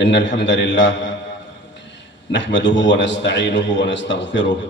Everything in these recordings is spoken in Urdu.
إن الحمد لله نحمده ونستعينه ونستغفره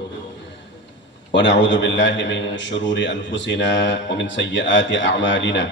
ونعوذ بالله من شرور أنفسنا ومن سيئات أعمالنا.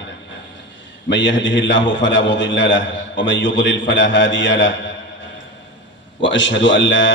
من يهده الله فلا مضل له ومن يضلل فلا هادي له، وأشهد أن لا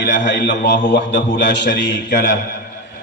إله إلا الله وحده لا شريك له،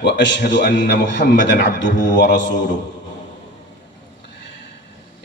وأشهد أن محمدًا عبده ورسوله.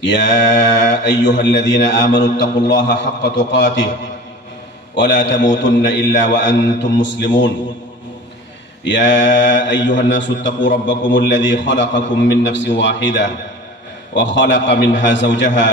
يا أيها الذين آمنوا اتقوا الله حق تقاته ولا تموتن إلا وأنتم مسلمون. يا أيها الناس اتقوا ربكم الذي خلقكم من نفس واحدة وخلق منها زوجها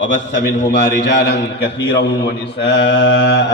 وبث منهما رجالا كثيرا ونساء،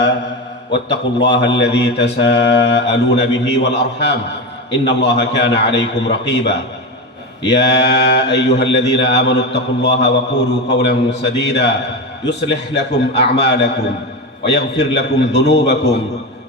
واتقوا الله الذي تساءلون به والأرحام إن الله كان عليكم رقيبا. يا أيها الذين آمنوا اتقوا الله وقولوا قولا سديدا يصلح لكم أعمالكم ويغفر لكم ذنوبكم،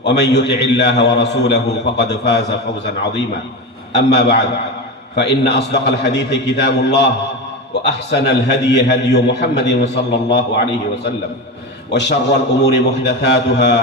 ومن يطع الله ورسوله فقد فاز فوزا عظيما. أما بعد، فإن أصدق الحديث كتاب الله، وأحسن الهدي هدي محمد صلى الله عليه وسلم، وشر الأمور محدثاتها،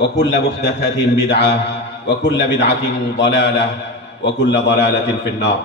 وكل محدثة بدعة، وكل بدعة ضلالة، وكل ضلالة في النار.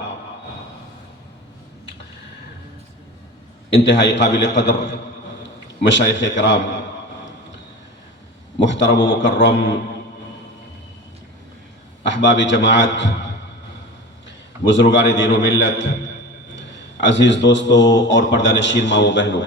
انتہائی قابل قدر مشائخ کرام، محترم و مکرم احباب جماعت، بزرگان دین و ملت، عزیز دوستوں اور پردہ نشین ماں و بہنوں،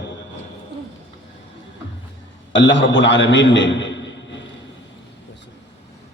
اللہ رب العالمین نے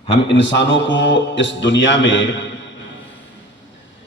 ہم انسانوں کو اس دنیا میں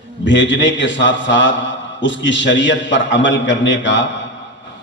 بھیجنے کے ساتھ ساتھ اس کی شریعت پر عمل کرنے کا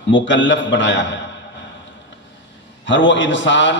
مکلف بنایا ہے۔ ہر وہ انسان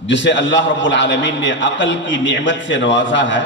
جسے اللہ رب العالمین نے عقل کی نعمت سے نوازا ہے،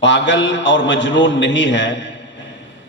پاگل اور مجنون نہیں ہے،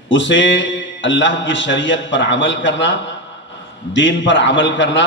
اسے اللہ کی شریعت پر عمل کرنا، دین پر عمل کرنا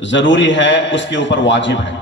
ضروری ہے، اس کے اوپر واجب ہے۔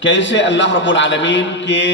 کیسے اللہ رب العالمین کے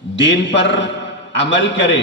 دین پر عمل کریں،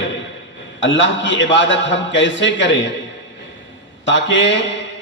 اللہ کی عبادت ہم کیسے کریں تاکہ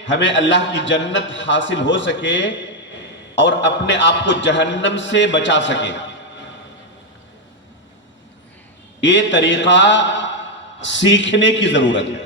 ہمیں اللہ کی جنت حاصل ہو سکے اور اپنے آپ کو جہنم سے بچا سکے، یہ طریقہ سیکھنے کی ضرورت ہے۔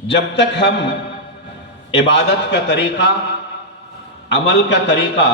جب تک ہم عبادت کا طریقہ، عمل کا طریقہ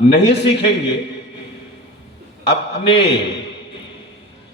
نہیں سیکھیں گے،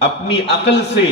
اپنی عقل سے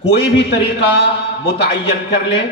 کوئی بھی طریقہ متعین کر لیں،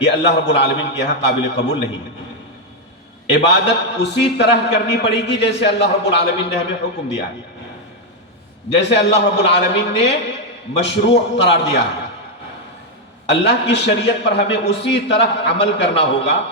یہ اللہ رب العالمین کے یہاں قابل قبول نہیں ہے۔ عبادت اسی طرح کرنی پڑے گی جیسے اللہ رب العالمین نے ہمیں حکم دیا ہے، جیسے اللہ رب العالمین نے مشروع قرار دیا ہے۔ اللہ کی شریعت پر ہمیں اسی طرح عمل کرنا ہوگا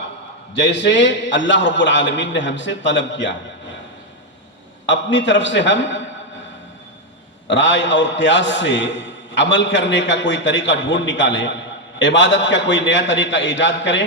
جیسے اللہ رب العالمین نے ہم سے طلب کیا ہے۔ اپنی طرف سے ہم رائے اور قیاس سے عمل کرنے کا کوئی طریقہ ڈھونڈ نکالیں، عبادت کا کوئی نیا طریقہ ایجاد کریں،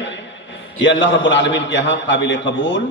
یہ اللہ رب العالمین کے یہاں قابل قبول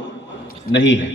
نہیں ہے۔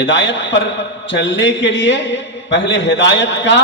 ہدایت پر چلنے کے لیے پہلے ہدایت کا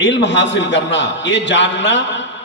علم حاصل کرنا، یہ جاننا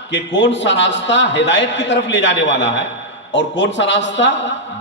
کہ کون سا راستہ ہدایت کی طرف لے جانے والا ہے اور کون سا راستہ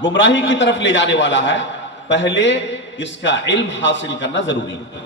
گمراہی کی طرف لے جانے والا ہے، پہلے اس کا علم حاصل کرنا ضروری ہے۔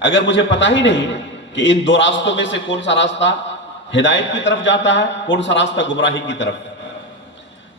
اگر مجھے پتہ ہی نہیں کہ ان دو راستوں میں سے کون سا راستہ ہدایت کی طرف جاتا ہے، کون سا راستہ گمراہی کی طرف،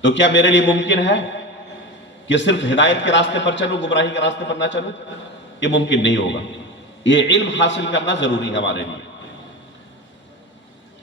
تو کیا میرے لیے ممکن ہے کہ صرف ہدایت کے راستے پر چلوں، گمراہی کے راستے پر نہ چلوں؟ یہ ممکن نہیں ہوگا۔ یہ علم حاصل کرنا ضروری ہے ہمارے لیے۔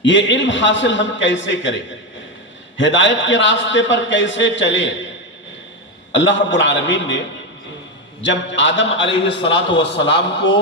یہ علم حاصل ہم کیسے کریں، ہدایت کے راستے پر کیسے چلیں؟ اللہ رب العالمین نے جب آدم علیہ السلام کو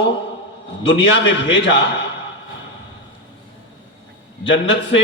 دنیا میں بھیجا، جنت سے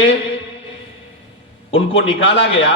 ان کو نکالا گیا،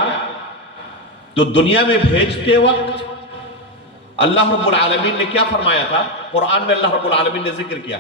تو دنیا میں بھیجتے وقت اللہ رب العالمین نے کیا فرمایا تھا؟ قرآن میں اللہ رب العالمین نے ذکر کیا،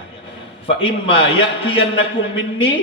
فَإِمَّا يَأْتِيَنَّكُم مِّنِّي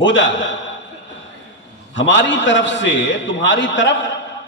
هُدًى، ہماری طرف سے تمہاری طرف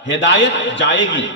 ہدایت جائے گی۔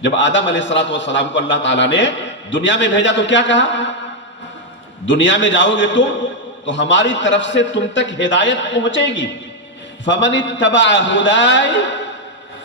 جب آدم علیہ السلام کو اللہ تعالیٰ نے دنیا میں بھیجا تو کیا کہا؟ دنیا میں جاؤ گے تو تو ہماری طرف سے تم تک ہدایت پہنچے گی. فمن اتبع ہدای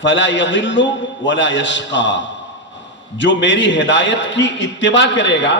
فلا یضل ولا یشقی، جو میری ہدایت کی اتباع کرے گا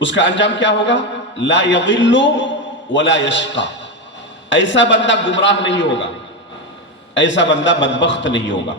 اس کا انجام کیا ہوگا؟ لا یضل ولا یشقی، ایسا بندہ گمراہ نہیں ہوگا، ایسا بندہ بدبخت نہیں ہوگا.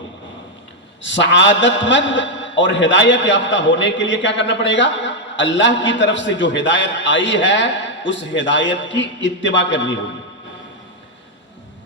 سعادت مند اور ہدایت یافتہ ہونے کے لیے کیا کرنا پڑے گا؟ اللہ کی طرف سے جو ہدایت آئی ہے اس ہدایت کی اتباع کرنی ہوگی.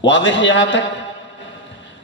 واضح ہے یہاں تک؟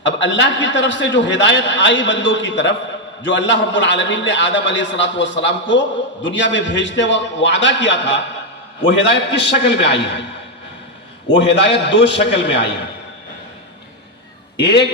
اب اللہ کی طرف سے جو ہدایت آئی بندوں کی طرف، جو اللہ رب العالمین نے آدم علیہ السلام کو دنیا میں بھیجتے وقت وعدہ کیا تھا، وہ ہدایت کس شکل میں آئی ہے؟ وہ ہدایت دو شکل میں آئی ہے. ایک،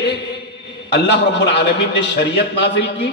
اللہ رب العالمین نے شریعت نازل کی،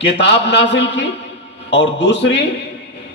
کتاب نازل کی، اور دوسری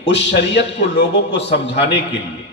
اس شریعت کو لوگوں کو سمجھانے کے لیے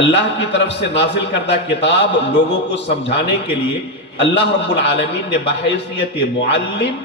اللہ کی طرف سے نازل کردہ کتاب لوگوں کو سمجھانے کے لیے اللہ رب العالمین نے بحیثیت معلم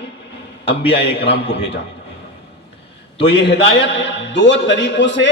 انبیاء اکرام کو بھیجا. تو یہ ہدایت دو طریقوں سے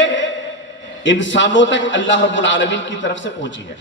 انسانوں تک اللہ رب العالمین کی طرف سے پہنچی ہے،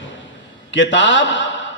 کتاب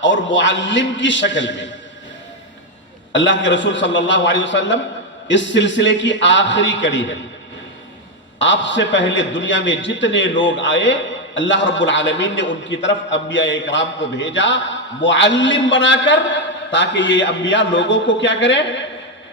اور معلم کی شکل میں. اللہ کے رسول صلی اللہ علیہ وسلم اس سلسلے کی آخری کڑی ہے. آپ سے پہلے دنیا میں جتنے لوگ آئے اللہ رب العالمین نے ان کی طرف انبیاء اکرام کو بھیجا معلم بنا کر، تاکہ یہ انبیاء لوگوں کو کیا کریں؟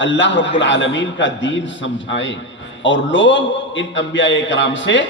اللہ رب العالمین کا دین سمجھائیں، اور لوگ ان انبیاء اکرام سے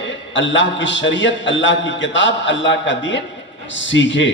اللہ کی شریعت، اللہ کی کتاب، اللہ کا دین سیکھے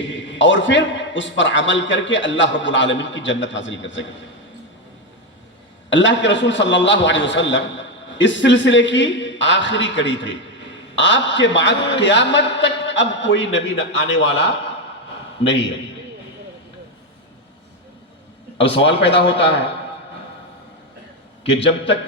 اور پھر اس پر عمل کر کے اللہ رب العالمین کی جنت حاصل کر سکے. اللہ کے رسول صلی اللہ علیہ وسلم اس سلسلے کی آخری کڑی تھے. آپ کے بعد قیامت تک اب کوئی نبی آنے والا نہیں ہے. اب سوال پیدا ہوتا ہے کہ جب تک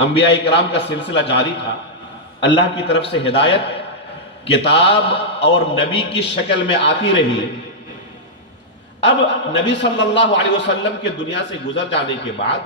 انبیاء کرام کا سلسلہ جاری تھا، اللہ کی طرف سے ہدایت کتاب اور نبی کی شکل میں آتی رہی، اب نبی صلی اللہ علیہ وسلم کے دنیا سے گزر جانے کے بعد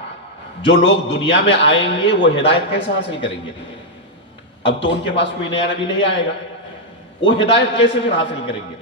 جو لوگ دنیا میں آئیں گے وہ ہدایت کیسے حاصل کریں گے؟ اب تو ان کے پاس کوئی نیا نبی نہیں آئے گا، وہ ہدایت کیسے پھر حاصل کریں گے؟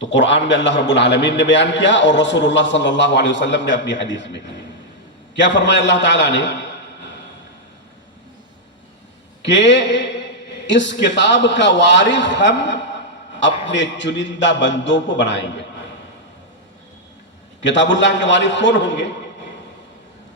تو قرآن میں اللہ رب العالمین نے بیان کیا، اور رسول اللہ صلی اللہ علیہ وسلم نے اپنی حدیث میں کیا فرمایا اللہ تعالیٰ نے کہ اس کتاب کا وارث ہم اپنے چنندہ بندوں کو بنائیں گے. کتاب اللہ کے وارث کون ہوں گے؟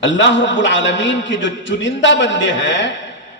اللہ رب العالمین کے جو چنندہ بندے ہیں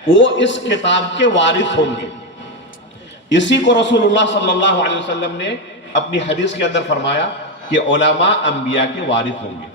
وہ اس کتاب کے وارث ہوں گے. اسی کو رسول اللہ صلی اللہ علیہ وسلم نے اپنی حدیث کے اندر فرمایا کہ علماء انبیاء کے وارث ہوں گے.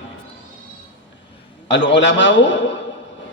العلماء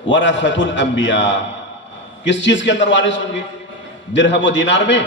ورثۃ الانبیاء. کس چیز کے اندر وارث ہوں گے؟ درہم و دینار میں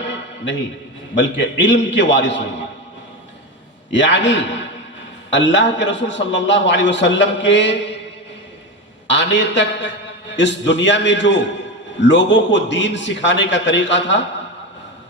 نہیں، بلکہ علم کے وارث ہوں گے. یعنی اللہ کے رسول صلی اللہ علیہ وسلم کے آنے تک اس دنیا میں جو لوگوں کو دین سکھانے کا طریقہ تھا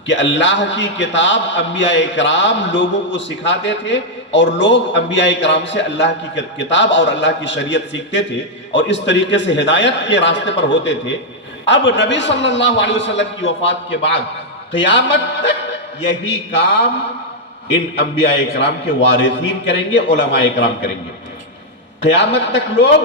کہ اللہ کی کتاب انبیاء کرام لوگوں کو سکھاتے تھے، اور لوگ انبیاء کرام سے اللہ کی کتاب اور اللہ کی شریعت سیکھتے تھے اور اس طریقے سے ہدایت کے راستے پر ہوتے تھے. اب نبی صلی اللہ علیہ وسلم کی وفات کے بعد قیامت تک یہی کام ان انبیاء کرام کے وارثین کریں گے، علماء کرام کریں گے. قیامت تک لوگ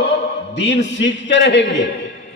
دین سیکھتے رہیں گے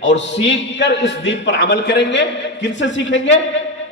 اور سیکھ کر اس دین پر عمل کریں گے. کن سے سیکھیں گے؟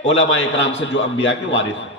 علماء اکرام سے جو انبیاء کے وارث ہیں.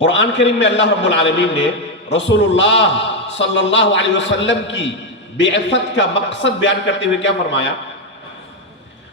قرآن کریم میں اللہ رب العالمین نے رسول اللہ صلی اللہ علیہ وسلم کی بعثت کا مقصد بیان کرتے ہوئے کیا فرمایا؟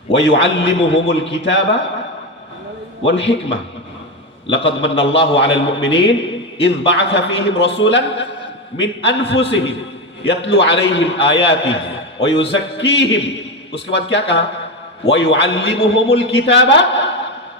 وَيُعَلِّمُهُمُ الْكِتَابَ وَالْحِكْمَةَ لَقَدْ مَنَّ اللَّهُ عَلَى الْمُؤْمِنِينَ إِذْ بَعَثَ فِيهِمْ رَسُولًا مِنْ أَنفُسِهِمْ يَتْلُو عَلَيْهِمْ آيَاتِهِ وَيُزَكِّيهِمْ. اس کے بعد کیا کہا؟ وَيُعَلِّمُهُمُ الْكِتَابَ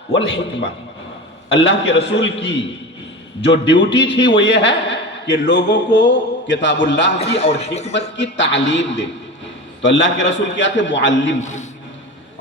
وَالْحِكْمَةَ. اللہ کے رسول کی جو ڈیوٹی تھی وہ یہ ہے کہ لوگوں کو کتاب اللہ کی اور حکمت کی تعلیم دے. تو اللہ کے رسول کیا تھے؟ معلم تھے.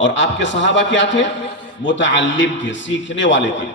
اور آپ کے صحابہ کیا تھے؟ متعلم تھے، سیکھنے والے تھے.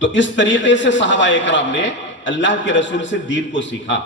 تو اس طریقے سے صحابہ اکرام نے اللہ کے رسول سے دین کو سیکھا.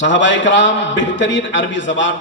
صحابہ اکرام بہترین عربی زبان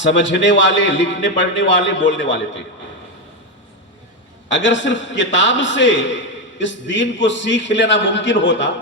سمجھنے والے، لکھنے پڑھنے والے، بولنے والے تھے. اگر صرف کتاب سے اس دین کو سیکھ لینا ممکن ہوتا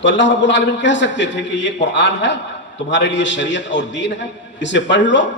تو اللہ رب العالمین کہہ سکتے تھے کہ یہ قرآن ہے، تمہارے لیے شریعت اور دین ہے، اسے پڑھ لو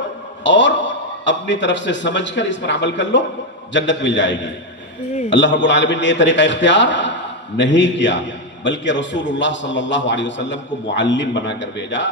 اور اپنی طرف سے سمجھ کر اس پر عمل کر لو، جنت مل جائے گی۔ اللہ رب العالمین نے یہ طریقہ اختیار نہیں کیا، بلکہ رسول اللہ صلی اللہ علیہ وسلم کو معلم بنا کر بھیجا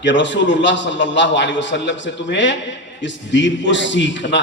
کہ رسول اللہ صلی اللہ علیہ وسلم سے تمہیں اس دین کو سیکھنا۔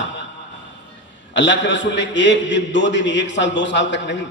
اللہ کے رسول نے ایک دن، 2 دن، 1 سال، 2 سال تک نہیں،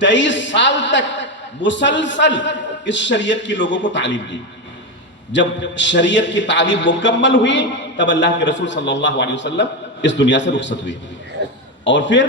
23 سال تک مسلسل اس شریعت کی لوگوں کو تعلیم دی۔ جب شریعت کی تعلیم مکمل ہوئی تب اللہ کے رسول صلی اللہ علیہ وسلم اس دنیا سے رخصت ہوئی، اور پھر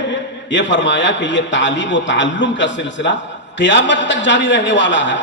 یہ فرمایا کہ یہ تعلیم و تعلم کا سلسلہ قیامت تک جاری رہنے والا ہے۔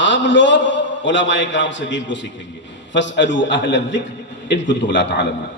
عام لوگ علماء کرام سے دین کو سیکھیں گے۔ فَاسْأَلُوا أَهْلَ الذِّكْرِ إِن كُنتُمْ لَا تَعْلَمُونَ،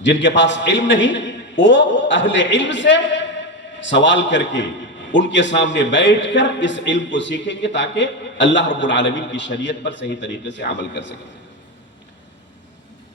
جن کے پاس علم نہیں وہ اہل علم سے سوال کر کے ان کے سامنے بیٹھ کر اس علم کو سیکھیں گے تاکہ اللہ رب العالمین کی شریعت پر صحیح طریقے سے عمل کر سکیں۔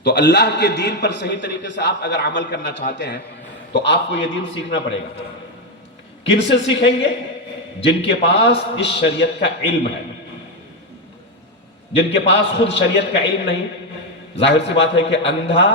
تو اللہ کے دین پر صحیح طریقے سے آپ اگر عمل کرنا چاہتے ہیں تو آپ کو یہ دین سیکھنا پڑے گا۔ کن سے سیکھیں گے؟ جن کے پاس اس شریعت کا علم ہے۔ جن کے پاس خود شریعت کا علم نہیں، ظاہر سی بات ہے کہ اندھا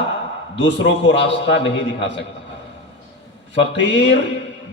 دوسروں کو راستہ نہیں دکھا سکتا، فقیر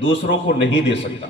دوسروں کو نہیں دے سکتا،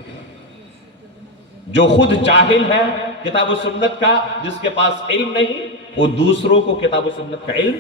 جو خود جاہل ہے کتاب و سنت کا، جس کے پاس علم نہیں، وہ دوسروں کو کتاب و سنت کا علم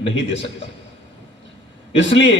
نہیں دے سکتا۔ اس لیے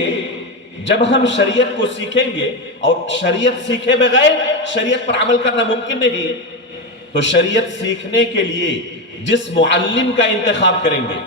جب ہم شریعت کو سیکھیں گے، اور شریعت سیکھے بغیر شریعت پر عمل کرنا ممکن نہیں، تو شریعت سیکھنے کے لیے جس معلم کا انتخاب کریں گے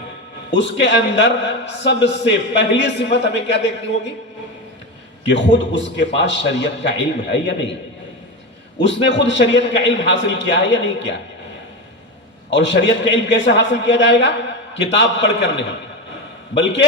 اس کے اندر سب سے پہلی صفت ہمیں کیا دیکھنی ہوگی کہ خود اس کے پاس شریعت کا علم ہے یا نہیں، اس نے خود شریعت کا علم حاصل کیا ہے یا نہیں کیا۔ اور شریعت کا علم کیسے حاصل کیا جائے گا؟ کتاب پڑھ کر نہیں، بلکہ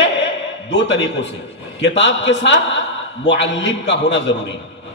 2 طریقوں سے۔ کتاب کے ساتھ معلم کا ہونا ضروری ہے،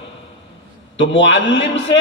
تو معلم سے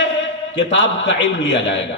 کتاب کا علم لیا جائے گا۔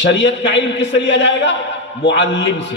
شریعت کا علم کس سے لیا جائے گا؟ معلم سے۔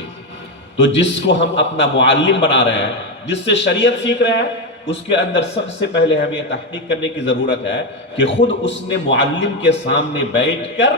تو جس کو ہم اپنا معلم بنا رہے ہیں، جس سے شریعت سیکھ رہے ہیں، اس کے اندر سب سے پہلے ہمیں یہ تحقیق کرنے کی ضرورت ہے کہ خود اس نے معلم کے سامنے بیٹھ کر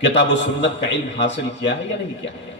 کتاب و سنت کا علم حاصل کیا ہے یا نہیں کیا ہے۔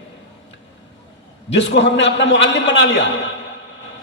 جس کو ہم نے اپنا معلم بنا لیا،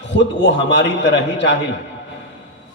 خود وہ ہماری طرح ہی جاہل ہے،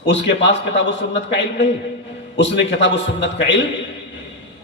اس کے پاس کتاب و سنت کا علم نہیں، اس نے کتاب و سنت کا علم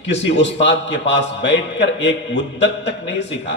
کسی استاد کے پاس بیٹھ کر ایک مدت تک نہیں سیکھا،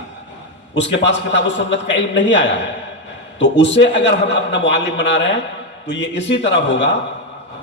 اس کے پاس کتاب و سنت کا علم نہیں آیا ہے، تو اسے اگر ہم اپنا معلم بنا رہے ہیں تو یہ اسی طرح ہوگا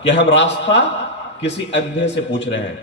کہ ہم راستہ کسی اندھے سے پوچھ رہے ہیں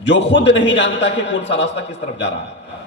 جو خود نہیں جانتا کہ کون سا راستہ کس طرف جا رہا ہے۔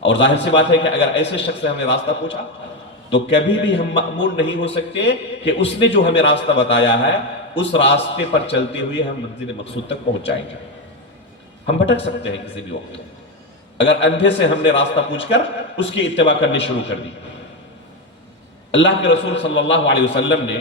اور ظاہر سی بات ہے کہ اگر ایسے شخص سے ہمیں راستہ پوچھا تو کبھی بھی ہم مأمون نہیں ہو سکتے کہ اس نے جو ہمیں راستہ بتایا ہے اس راستے پر چلتے ہوئے ہم منزل مقصود تک پہنچ جائیں گے۔ ہم بھٹک سکتے ہیں کسی بھی وقت اگر اندھے سے ہم نے راستہ پوچھ کر اس کی اتباع کرنی شروع کر دی۔ اللہ کے رسول صلی اللہ علیہ وسلم نے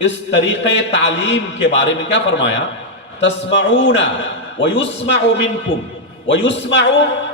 اس طریقہ تعلیم کے بارے میں کیا فرمایا؟ تسمعون ویسمع منکم ویسمع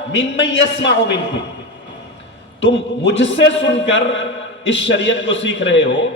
ممن یسمع منکم، تم مجھ سے سن کر اس شریعت کو سیکھ رہے ہو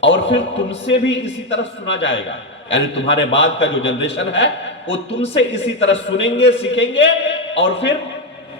اور پھر تم سے بھی اسی طرح سنا جائے گا، یعنی تمہارے بعد کا جو جنریشن ہے وہ تم سے اسی طرح سنیں گے، سیکھیں گے، اور پھر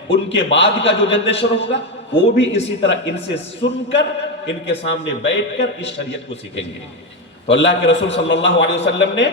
ان کے بعد کا جو جنریشن ہوگا وہ بھی اسی طرح ان سے سن کر ان کے سامنے بیٹھ کر اس شریعت کو سیکھیں گے۔ تو اللہ کے رسول صلی اللہ علیہ وسلم نے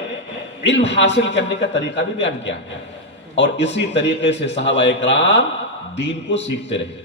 علم حاصل کرنے کا طریقہ بھی بیان کیا اور اسی طریقے سے صحابہ اکرام دین کو سیکھتے رہے۔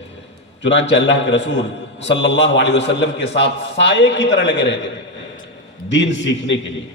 چنانچہ اللہ کے رسول صلی اللہ علیہ وسلم کے ساتھ سائے کی طرح لگے رہتے تھے دین سیکھنے کے لیے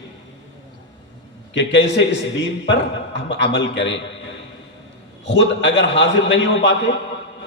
کہ کیسے اس دین پر ہم عمل کریں۔ خود اگر حاضر نہیں ہو پاتے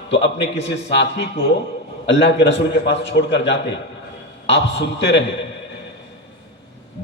تو اپنے کسی ساتھی کو اللہ کے رسول کے پاس چھوڑ کر جاتے، آپ سنتے رہے،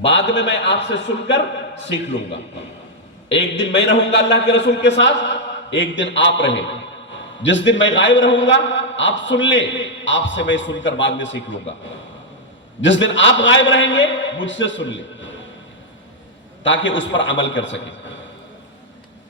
بعد میں آپ سے سن کر سیکھ لوں گا۔ ایک دن میں رہوں گا اللہ کے رسول کے ساتھ، ایک دن آپ رہیں، جس دن میں غائب رہوں گا آپ سن لیں، آپ سے میں سن کر بعد میں سیکھ لوں گا، جس دن آپ غائب رہیں گے مجھ سے سن لیں تاکہ اس پر عمل کر سکیں۔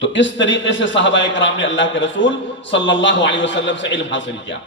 تو اس طریقے سے صحابہ کرام نے اللہ کے رسول صلی اللہ علیہ وسلم سے علم حاصل کیا۔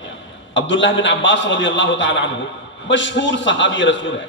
عبداللہ بن عباس رضی اللہ تعالی عنہ مشہور صحابی رسول ہے،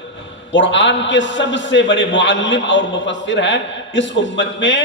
قرآن کے سب سے بڑے معلم اور مفسر ہیں اس امت میں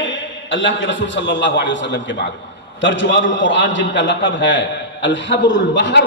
اللہ کے رسول صلی اللہ علیہ وسلم کے بعد. ترجمان القرآن جن کا لقب ہے الحبر البحر،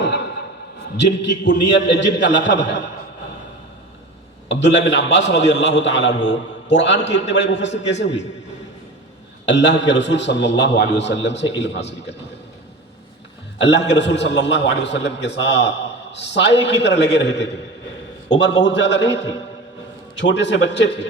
جن کی کنیت جن کا لقب ہے عبداللہ بن عباس رضی اللہ تعالیٰ عنہ، قرآن کے اتنے بڑے مفسر کیسے ہوئے؟ اللہ کے رسول صلی اللہ علیہ وسلم سے علم حاصل کرتے ہیں. اللہ کے رسول صلی اللہ علیہ وسلم کے ساتھ سائے کی طرح لگے رہتے تھے. عمر بہت زیادہ نہیں تھی، چھوٹے سے بچے تھے.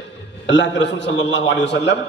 اللہ کے رسول صلی اللہ علیہ وسلم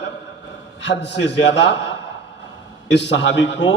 حد سے زیادہ اس صحابی کو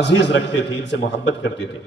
عزیز رکھتے تھے، ان سے محبت کرتے تھے.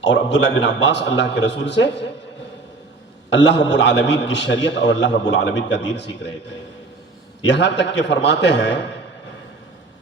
اور عبداللہ بن عباس اللہ کے رسول سے اللہ رب العالمین کی شریعت اور اللہ رب العالمین کا دین سیکھ رہے تھے. یہاں تک کہ فرماتے ہیں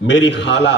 میری خالہ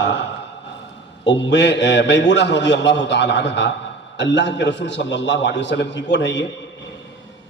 میمونہ رضی اللہ تعالی عنہ اللہ کے رسول صلی اللہ علیہ وسلم کی کون ہے؟ یہ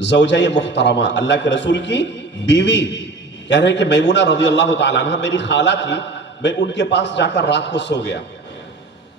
زوجہ محترمہ، اللہ کے رسول کی بیوی. کہہ رہے ہیں کہ میمونہ رضی اللہ تعالی عنہ میری خالہ تھی، میں ان کے پاس جا کر رات کو سو گیا.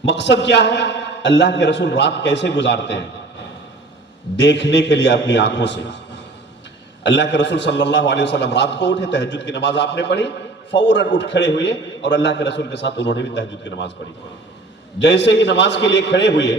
مقصد کیا ہے؟ اللہ کے رسول رات کیسے گزارتے ہیں دیکھنے کے لیے اپنی آنکھوں سے. اللہ کے رسول صلی اللہ علیہ وسلم رات کو اٹھے، تہجد کی نماز آپ نے پڑھی، فوراً اٹھ کھڑے ہوئے اور اللہ کے رسول کے ساتھ انہوں نے بھی تہجد کی نماز پڑھی. جیسے ہی نماز کے لیے کھڑے ہوئے،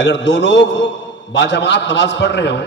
اگر دو لوگ باجماعت نماز پڑھ رہے ہوں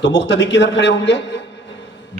تو مقتدی کدھر کھڑے ہوں گے؟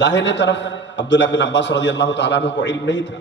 داہنے طرف. عبداللہ بن عباس رضی اللہ تعالیٰ عنہ کو علم نہیں تھا،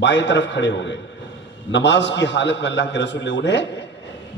بائیں طرف کھڑے ہو گئے. نماز کی حالت میں اللہ کے رسول نے انہیں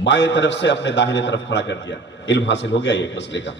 بائیں طرف سے اپنے داہنے طرف کھڑا کر دیا. علم حاصل ہو گیا ایک مسئلے کا،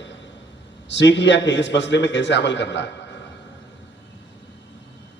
سیکھ لیا کہ اس مسئلے میں کیسے عمل کرنا ہے.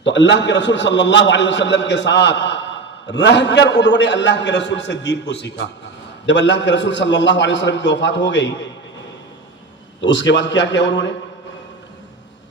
تو اللہ کے رسول صلی اللہ علیہ وسلم کے ساتھ رہ کر انہوں نے اللہ کے رسول سے دین کو سیکھا. جب اللہ کے رسول صلی اللہ علیہ وسلم کی وفات ہو گئی تو اس کے بعد کیا کیا انہوں نے؟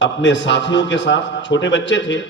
اپنے ساتھیوں کے ساتھ، چھوٹے بچے تھے،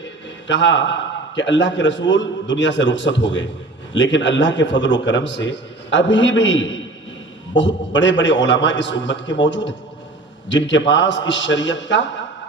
کہا کہ اللہ کے رسول دنیا سے رخصت ہو گئے، لیکن اللہ کے فضل و کرم سے ابھی بھی بہت بڑے بڑے علماء اس امت کے موجود ہیں جن کے پاس اس شریعت کا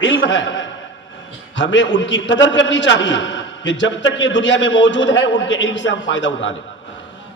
علم ہے. ہمیں ان کی قدر کرنی چاہیے کہ جب تک یہ دنیا میں موجود ہے ان کے علم سے ہم فائدہ اٹھا لیں.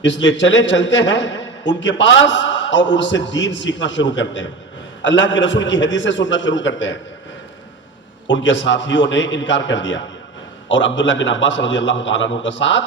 اس لیے چلتے ہیں ان کے پاس اور ان سے دین سیکھنا شروع کرتے ہیں، اللہ کے رسول کی حدیثیں سننا شروع کرتے ہیں. ان کے ساتھیوں نے انکار کر دیا اور عبداللہ بن عباس رضی اللہ تعالیٰ عنہ کا ساتھ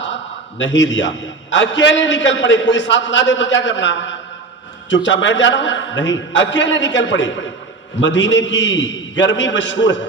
نہیں دیا. اکیلے نکل پڑے. کوئی ساتھ نہ دے تو کیا کرنا؟ چپ چاپ بیٹھ جانا؟ نہیں، اکیلے نکل پڑے. مدینے کی گرمی مشہور ہے،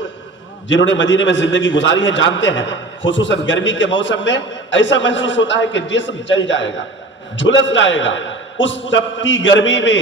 جنہوں نے مدینے میں زندگی گزاری ہے جانتے ہیں، خصوصاً گرمی کے موسم میں ایسا محسوس ہوتا ہے کہ جسم جل جائے گا، جھلس جائے گا. اس تپتی گرمی میں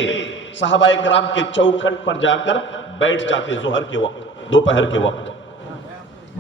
صحابہ کرام کے چوکھٹ پر جا کر بیٹھ جاتے. ظہر کے وقت، دوپہر کے وقت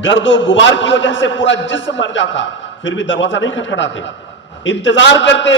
گرد و غبار کی وجہ سے پورا جسم مر جاتا، پھر بھی دروازہ نہیں کھٹکھٹاتے، انتظار کرتے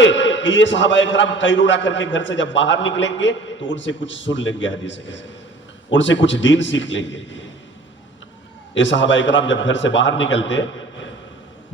کہ یہ صحابہ کرام قیلولہ کر کے گھر سے جب باہر نکلیں گے تو ان سے کچھ سن لیں گے، حدیثیں ان سے کچھ دین سیکھ لیں گے. یہ صحابہ کرام جب گھر سے باہر نکلتے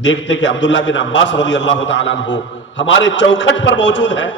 دیکھتے کہ عبداللہ بن عباس رضی اللہ تعالیٰ عنہ ہمارے چوکھٹ پر موجود ہے،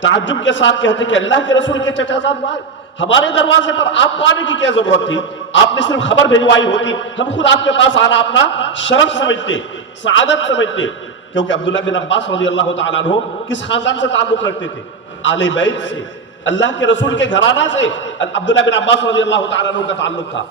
تعجب کے ساتھ کہتے کہ اللہ کے رسول کے چچا زاد بھائی، ہمارے دروازے پر آپ کو آنے کی کیا ضرورت تھی؟ آپ نے صرف خبر بھجوائی ہوتی، ہم خود آپ کے پاس آنا اپنا شرف سمجھتے، سعادت سمجھتے. کیونکہ عبداللہ بن عباس رضی اللہ تعالیٰ عنہ کس خاندان سے تعلق رکھتے تھے؟ آل بیت سے، اللہ کے رسول کے گھرانہ سے عبداللہ بن عباس رضی اللہ تعالیٰ عنہ کا تعلق تھا.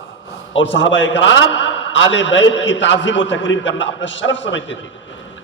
اور صحابہ اکرام آل بیت کی تعظیم و تکریم کرنا اپنا شرف سمجھتے تھے.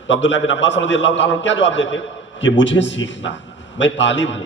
تو عبداللہ بن عباس رضی اللہ تعالیٰ عنہ کیا جواب دیتے کہ مجھے سیکھنا ہے، میں طالب ہوں،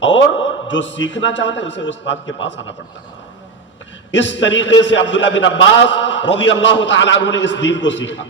اور جو سیکھنا چاہتا ہے اسے استاد کے پاس آنا پڑتا ہے. اس طریقے سے عبداللہ بن عباس رضی اللہ تعالیٰ عنہ نے اس دین کو سیکھا.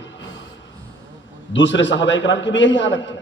دوسرے صحابہ اکرام کی بھی یہی حالت تھی.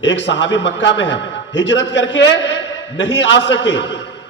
ایک صحابی مکہ میں ہے، ہجرت کر کے نہیں آ سکے.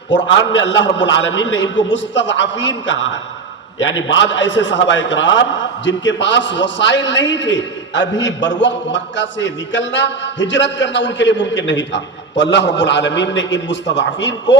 قرآن میں اللہ رب العالمین نے ان کو مستضعفین کہا ہے، یعنی بعض ایسے صحابہ اکرام جن کے پاس وسائل نہیں تھے، ابھی بروقت مکہ سے نکلنا، ہجرت کرنا ان کے لیے ممکن نہیں تھا. تو اللہ رب العالمین نے ان مستضعفین کو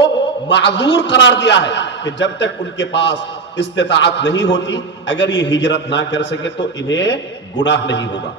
معذور قرار دیا ہے کہ جب تک ان کے پاس استطاعت نہیں ہوتی، اگر یہ ہجرت نہ کر سکے تو انہیں گناہ نہیں ہوگا.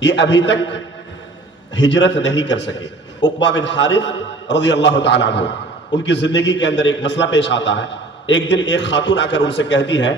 یہ ابھی تک ہجرت نہیں کر سکے. عقبہ بن حارث رضی اللہ تعالیٰ عنہ، ان کی زندگی کے اندر ایک مسئلہ پیش آتا ہے. ایک دن ایک خاتون آ کر ان سے کہتی ہے،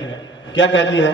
کیا کہتی ہے؟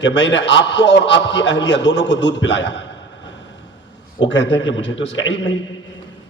کہ میں نے آپ کو اور آپ کی اہلیہ دونوں کو دودھ پلایا. وہ کہتے ہیں کہ مجھے تو اس کا علم نہیں.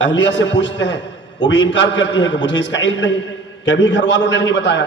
اہلیہ سے پوچھتے ہیں، وہ بھی انکار کرتی ہے کہ مجھے اس کا علم نہیں، کبھی گھر والوں نے نہیں بتایا.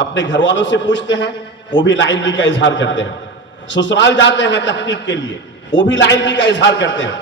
اپنے گھر والوں سے پوچھتے ہیں، وہ بھی لا علمی کا اظہار کرتے ہیں. سسرال جاتے ہیں تحقیق کے لیے، وہ بھی لا علمی کا اظہار کرتے ہیں.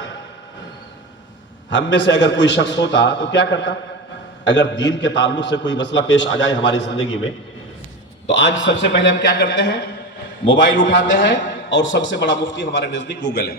ہم میں سے اگر کوئی شخص ہوتا تو کیا کرتا؟ اگر دین کے تعلق سے کوئی مسئلہ پیش آ جائے ہماری زندگی میں، تو آج سب سے پہلے ہم کیا کرتے ہیں؟ موبائل اٹھاتے ہیں، اور سب سے بڑا مفتی ہمارے نزدیک گوگل ہے.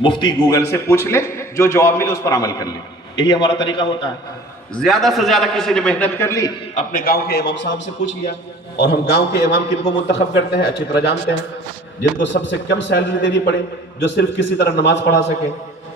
مفتی گوگل سے پوچھ لے، جو جواب ملے اس پر عمل کر لے. یہی ہمارا طریقہ ہوتا ہے. زیادہ سے زیادہ کسی نے محنت کر لی، اپنے گاؤں کے امام صاحب سے پوچھ لیا. اور ہم گاؤں کے امام کن کو منتخب کرتے ہیں؟ اچھی طرح جانتے ہیں، جن کو سب سے کم سیلری دینی پڑے، جو صرف کسی طرح نماز پڑھا سکے،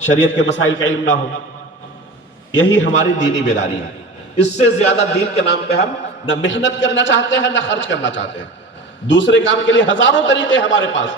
شریعت کے مسائل کا علم نہ ہو. یہی ہماری دینی بیداری ہے. اس سے زیادہ دین کے نام پہ ہم نہ محنت کرنا چاہتے ہیں، نہ خرچ کرنا چاہتے ہیں. دوسرے کام کے لیے ہزاروں طریقے ہمارے پاس،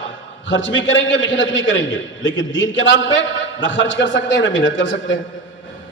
خرچ بھی کریں گے، محنت بھی کریں گے، لیکن دین کے نام پہ نہ خرچ کر سکتے ہیں، نہ محنت کر سکتے ہیں.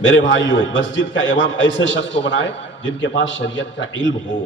میرے بھائیوں، مسجد کا امام ایسے شخص کو بنائے جن کے پاس شریعت کا علم ہو،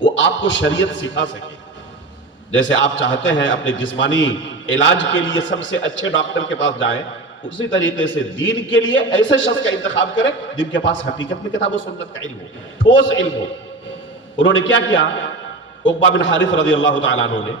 وہ آپ کو شریعت سکھا سکے. جیسے آپ چاہتے ہیں اپنے جسمانی علاج کے لیے سب سے اچھے ڈاکٹر کے پاس جائیں، اسی طریقے سے دین کے لیے ایسے شخص کا انتخاب کریں جن کے پاس حقیقت میں کتاب و سنت کا علم ہو، ٹھوس علم ہو. انہوں نے کیا کیا؟ عقبہ بن حارث رضی اللہ تعالیٰ عنہ نے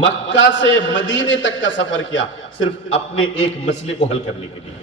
مکہ سے مدینے تک کا سفر کیا، صرف اپنے ایک مسئلے کو حل کرنے کے لیے.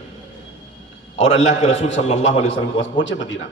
اور اللہ کے رسول صلی اللہ علیہ وسلم کے پاس پہنچے مدینہ،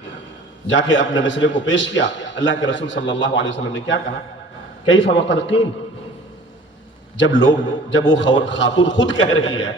جا کے اپنے مسئلے کو پیش کیا. اللہ کے رسول صلی اللہ علیہ وسلم نے کیا کہا؟ کیف وقد قیل. جب وہ خاتون خود کہہ رہی ہے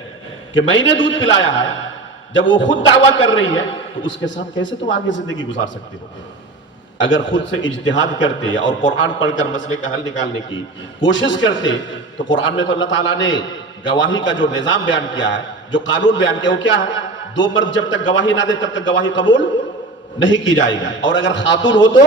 کہ میں نے دودھ پلایا ہے، جب وہ خود دعویٰ کر رہی ہے، تو اس کے ساتھ کیسے تم آگے زندگی گزار سکتے ہو؟ اگر خود سے اجتہاد کرتے اور قرآن پڑھ کر مسئلے کا حل نکالنے کی کوشش کرتے، تو قرآن میں تو اللہ تعالیٰ نے گواہی کا جو نظام بیان کیا ہے، جو قانون بیان کیا، وہ کیا ہے؟ 2 مرد جب تک گواہی نہ دے تب تک گواہی قبول نہیں کی جائے گی. اور اگر خاتون ہو تو،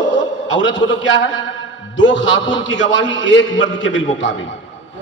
عورت ہو تو کیا ہے؟ 2 خاتون کی گواہی 1 مرد کے بالمقابل.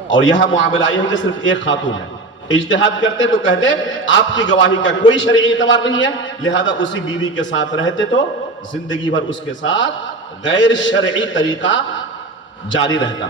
اور یہاں معاملہ یہ ہے کہ صرف 1 خاتون ہے. اجتہاد کرتے تو کہتے آپ کی گواہی کا کوئی شرعی اعتبار نہیں ہے، لہذا اسی بیوی کے ساتھ رہتے تو زندگی بھر اس کے ساتھ غیر شرعی طریقہ جاری رہتا.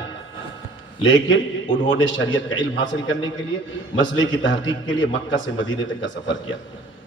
لیکن انہوں نے شریعت کا علم حاصل کرنے کے لیے، مسئلے کی تحقیق کے لیے مکہ سے مدینے تک کا سفر کیا.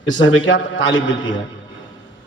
اس سے ہمیں کیا تعلیم ملتی ہے؟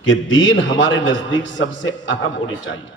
کہ دین ہمارے نزدیک سب سے اہم ہونی چاہیے،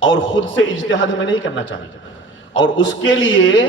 اور خود سے اجتہاد ہمیں نہیں کرنا چاہیے، اور اس کے لیے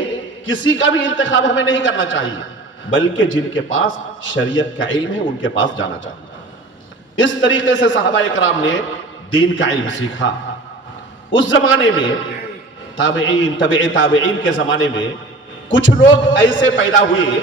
کسی کا بھی انتخاب ہمیں نہیں کرنا چاہیے، بلکہ جن کے پاس شریعت کا علم ہے ان کے پاس جانا چاہیے. اس طریقے سے صحابہ اکرام نے دین کا علم سیکھا. اس زمانے میں تابعین، تبع تابعین کے زمانے میں کچھ لوگ ایسے پیدا ہوئے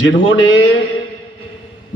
جنہوں نے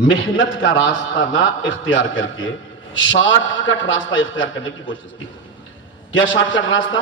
محنت کا راستہ نہ اختیار کر کے شارٹ کٹ راستہ اختیار کرنے کی کوشش کی. کیا شارٹ کٹ راستہ؟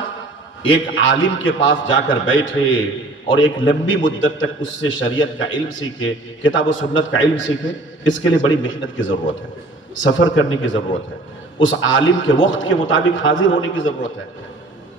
ایک عالم کے پاس جا کر بیٹھے اور ایک لمبی مدت تک اس سے شریعت کا علم سیکھے، کتاب و سنت کا علم سیکھے. اس کے لیے بڑی محنت کی ضرورت ہے، سفر کرنے کی ضرورت ہے، اس عالم کے وقت کے مطابق حاضر ہونے کی ضرورت ہے،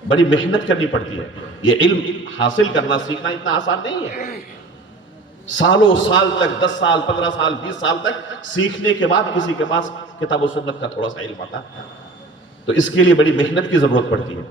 بڑی محنت کرنی پڑتی ہے. یہ علم حاصل کرنا، سیکھنا اتنا آسان نہیں ہے. سالوں سال تک، 10 سال، 15 سال، 20 سال تک سیکھنے کے بعد کسی کے پاس کتاب و سنت کا تھوڑا سا علم آتا ہے. تو اس کے لیے بڑی محنت کی ضرورت پڑتی ہے.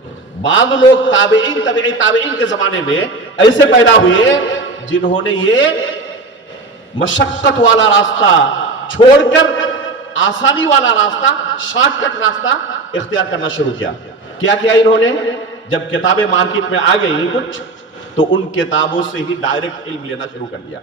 بعض لوگ تابعین، تبع تابعین کے زمانے میں ایسے پیدا ہوئے جنہوں نے یہ مشقت والا راستہ چھوڑ کر آسانی والا راستہ، شارٹ کٹ راستہ اختیار کرنا شروع کیا. کیا کیا انہوں نے؟ جب کتابیں مارکیٹ میں آ گئی کچھ، تو ان کتابوں سے ہی ڈائریکٹ علم لینا شروع کر دیا.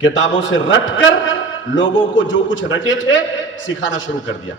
کتابوں سے رٹ کر لوگوں کو جو کچھ رٹے تھے سکھانا شروع کر دیا.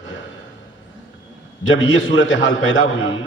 جب یہ صورتحال پیدا ہوئی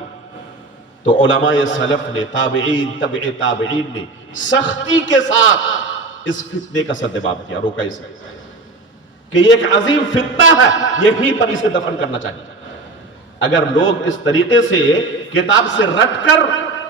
تو علماء سلف نے، تابعین، تبع تابعین نے سختی کے ساتھ اس فتنے کا سدباب کیا، روکا اسے کہ یہ ایک عظیم فتنہ ہے، یہیں پر اسے دفن کرنا چاہیے. اگر لوگ اس طریقے سے کتاب سے رٹ کر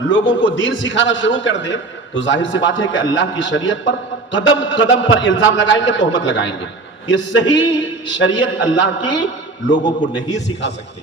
لوگوں کو دین سکھانا شروع کر دیں تو ظاہر سی بات ہے کہ اللہ کی شریعت پر قدم قدم پر الزام لگائیں گے، تہمت لگائیں گے. یہ صحیح شریعت اللہ کی لوگوں کو نہیں سکھا سکتے.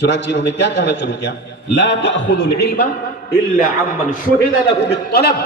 چنانچہ انہوں نے کیا کہنا شروع کیا؟ لا تأخذ العلم الا عمن شهد له بالطلب.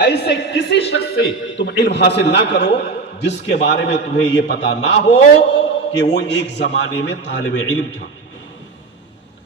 ایسے کسی شخص سے تم علم حاصل نہ کرو جس کے بارے میں تمہیں یہ پتا نہ ہو کہ وہ ایک زمانے میں طالب علم تھا.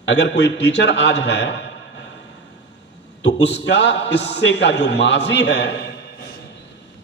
اگر کوئی ٹیچر آج ہے تو اس کا اس سے کا جو ماضی ہے،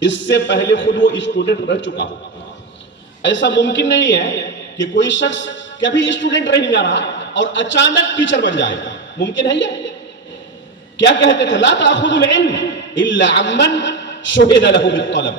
اس سے پہلے خود وہ اسٹوڈنٹ رہ چکا ہو. ایسا ممکن نہیں ہے کہ کوئی شخص کبھی اسٹوڈنٹ رہنے رہا اور اچانک ٹیچر بن جائے گا، ممکن ہے یہ؟ کیا کہتے تھے؟ لا تأخذ العلم الا عمن شهد له بالطلب،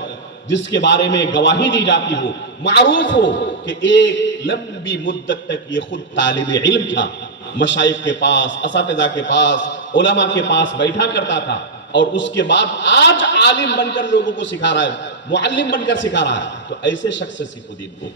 جس کے بارے میں گواہی دی جاتی ہو، معروف ہو کہ ایک لمبی مدت تک یہ خود طالب علم تھا، مشائخ کے پاس، اساتذہ کے پاس، علماء کے پاس بیٹھا کرتا تھا، اور اس کے بعد آج عالم بن کر لوگوں کو سکھا رہا ہے، معلم بن کر سکھا رہا ہے۔ تو ایسے شخص سے سیکھو دین کو،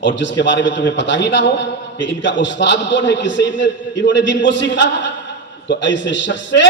اور جس کے بارے میں تمہیں پتہ ہی نہ ہو کہ ان کا استاد کون ہے، کس سے انہوں نے دین کو سیکھا، تو ایسے شخص سے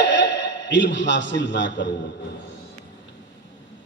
علم حاصل نہ کرو۔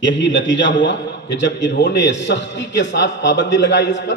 یہی نتیجہ ہوا کہ جب انہوں نے سختی کے ساتھ پابندی لگائی اس پر،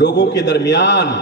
لوگوں کے درمیان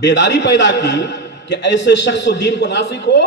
بیداری پیدا کی کہ ایسے شخص دین کو نہ سیکھو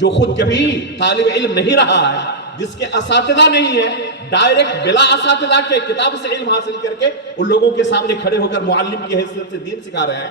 جو خود کبھی طالب علم نہیں رہا ہے، جس کے اساتذہ نہیں ہے، ڈائریکٹ بلا اساتذہ کے کتاب سے علم حاصل کر کے ان لوگوں کے سامنے کھڑے ہو کر معلم کی حیثیت سے دین سکھا رہے ہیں،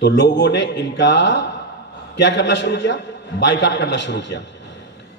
تو لوگوں نے ان کا کیا کرنا شروع کیا؟ بائیکاٹ کرنا شروع کیا۔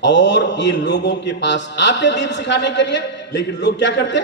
اور یہ لوگوں کے پاس آتے دین سکھانے کے لیے، لیکن لوگ کیا کرتے؟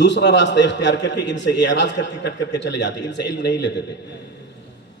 دوسرا راستہ اختیار کر کے ان سے اعراض کر کے کٹ کر کے چلے جاتے، ان سے علم نہیں لیتے تھے۔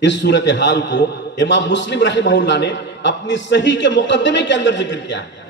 اس صورتحال کو امام مسلم رحمہ اللہ نے اپنی صحیح کے مقدمے کے اندر ذکر کیا ہے۔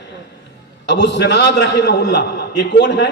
ابو الزناد رحمہ اللہ یہ کون ہے؟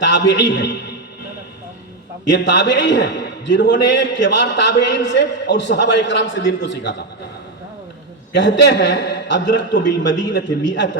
تابعی ہے، یہ تابعی ہے جنہوں نے کبار تابعین سے اور صحابہ اکرام سے دین کو سیکھا تھا۔ کہتے ہیں ادرکت بالمدینۃ مئۃ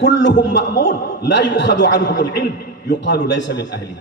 کلہم مأمون لا یؤخذ عنہم العلم یقال لیس من اہلہ۔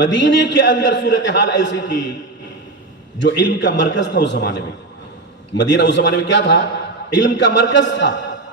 مدینے کے اندر صورتحال ایسی تھی، جو علم کا مرکز تھا اس زمانے میں، مدینہ اس زمانے میں کیا تھا؟ علم کا مرکز تھا،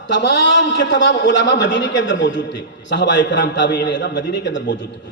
تمام کے تمام علماء مدینے کے اندر موجود تھے، صحابہ اکرام تابعین اعظم مدینے کے اندر موجود تھے۔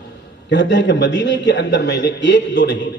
کہتے ہیں کہ مدینے کے اندر میں نے ایک دو نہیں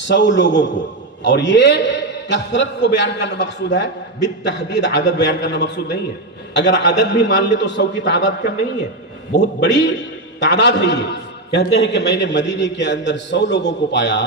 100 لوگوں کو، اور یہ کثرت کو بیان کرنا مقصود ہے، بالتحدید عدد بیان کرنا مقصود نہیں ہے، اگر عدد بھی مان لے تو 100 کی تعداد کم نہیں ہے، بہت بڑی تعداد ہے یہ۔ کہتے ہیں کہ میں نے مدینے کے اندر 100 لوگوں کو پایا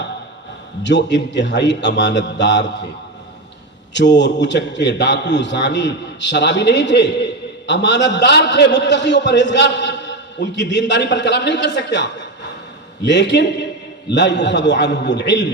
جو انتہائی امانت دار تھے، چور، اچکے، ڈاکو، زانی، شرابی نہیں تھے، امانت دار تھے، متقی و پرہیزگار تھے۔ ان کی دینداری پر کلام نہیں کر سکتے آپ، لیکن لا یؤخذ عنہم العلم،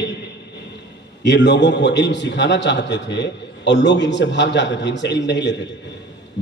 یہ لوگوں کو علم سکھانا چاہتے تھے اور لوگ ان سے بھاگ جاتے تھے، ان سے علم نہیں لیتے تھے۔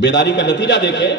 بیداری کا نتیجہ دیکھیں،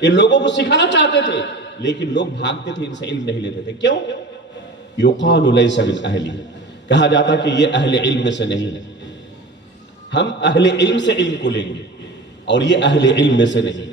ان لوگوں کو سکھانا چاہتے تھے لیکن لوگ بھاگتے تھے، ان سے علم نہیں لیتے تھے۔ کیوں؟ یقال لیس من اہلہ، کہا جاتا کہ یہ اہل علم میں سے نہیں ہے، ہم اہل علم سے علم کو لیں گے اور یہ اہل علم میں سے نہیں۔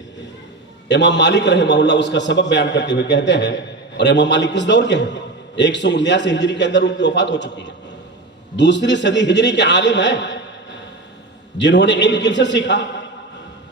امام مالک رحمہ اللہ اس کا سبب بیان کرتے ہوئے کہتے ہیں، اور امام مالک کس دور کے ہیں؟ 179 ہجری کے اندر ان کی وفات ہو چکی ہے، دوسری صدی ہجری کے عالم ہیں، جنہوں نے علم کن سے سیکھا؟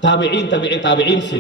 تابعین، تابع تابعین سے۔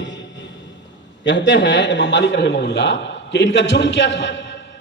کہتے ہیں امام مالک رحمہ اللہ کہ ان کا جرم کیا تھا؟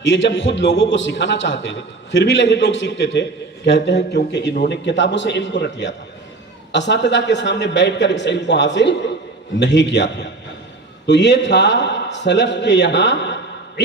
یہ جب خود لوگوں کو سکھانا چاہتے تھے پھر بھی لیکن لوگ سیکھتے تھے، کہتے ہیں کیونکہ انہوں نے کتابوں سے علم کو رٹ لیا تھا، اساتذہ کے سامنے بیٹھ کر اس علم کو حاصل نہیں کیا تھا۔ تو یہ تھا سلف کے یہاں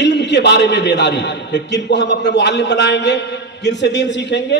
علم کے بارے میں بیداری کہ کن کو ہم اپنا معلم بنائیں گے، کن سے دین سیکھیں گے؟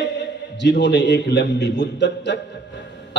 جنہوں نے ایک لمبی مدت تک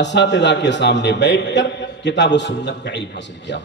اساتذہ کے سامنے بیٹھ کر کتاب و سنت کا علم حاصل کیا۔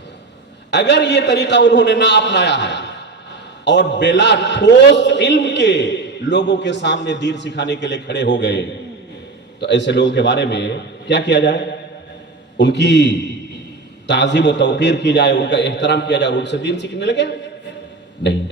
اگر یہ طریقہ انہوں نے نہ اپنایا ہے اور بلا ٹھوس علم کے لوگوں کے سامنے دین سکھانے کے لیے کھڑے ہو گئے، تو ایسے لوگوں کے بارے میں کیا کیا جائے؟ ان کی تعظیم و توقیر کی جائے، ان کا احترام کیا جائے اور ان سے دین سیکھنے لگے؟ نہیں۔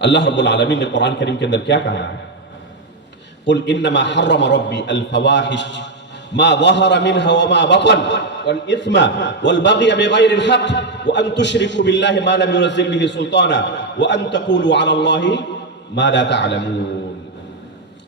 اللہ رب العالمین نے قرآن کریم کے اندر کیا کہا ہے؟ قل انما حرم ربی الفواحش ما ظهر منها وما بطن والاثم والبغي بغير الحق وان تشركوا بالله ما لم ينزل به سلطانا وان تقولوا على الله ما لا تعلمون۔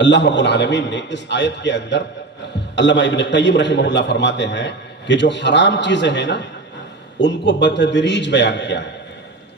اللہ رب العالمین نے اس آیت کے اندر، علامہ ابن قیم رحمہ اللہ فرماتے ہیں کہ جو حرام چیزیں ہیں نا ان کو بتدریج بیان کیا ہے،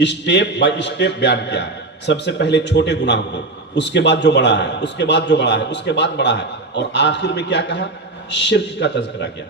اسٹیپ بائی اسٹیپ بیان کیا ہے۔ سب سے پہلے چھوٹے گناہ کو، اس کے بعد جو بڑا ہے، اس کے بعد جو بڑا ہے، اس کے بعد بڑا ہے، اور آخر میں کیا کہا؟ شرک کا تذکرہ کیا۔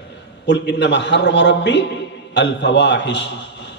قل انما حرم ربی الفواحش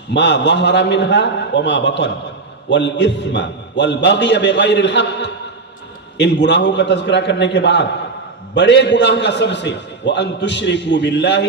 ما ظهر منها وما بطن والاثم والبغي بغیر الحق۔ ان گناہوں کا تذکرہ کرنے کے بعد بڑے گناہ کا سب سے وَأَن تُشْرِكُوا بِاللَّهِ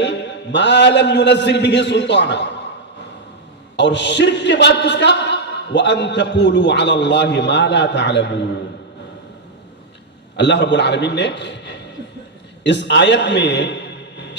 مَا لَمْ يُنَزِّلْ بِهِ سُلْطَانًا، اور شرک کے بعد کس کا؟ وَأَن تَقُولُوا عَلَى اللَّهِ مَا لَا تَعْلَمُونَ۔ اللہ رب العالمین نے اس آیت میں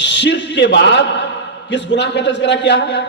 شرک کے بعد کس گناہ کا تذکرہ کیا ہے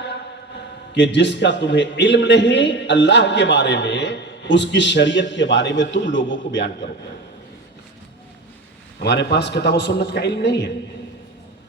کہ جس کا تمہیں علم نہیں اللہ کے بارے میں، اس کی شریعت کے بارے میں تم لوگوں کو بیان کرو۔ ہمارے پاس کتاب و سنت کا علم نہیں ہے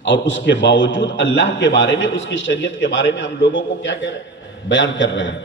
اور اس کے باوجود اللہ کے بارے میں، اس کی شریعت کے بارے میں ہم لوگوں کو کیا کہہ رہے ہیں؟ بیان کر رہے ہیں۔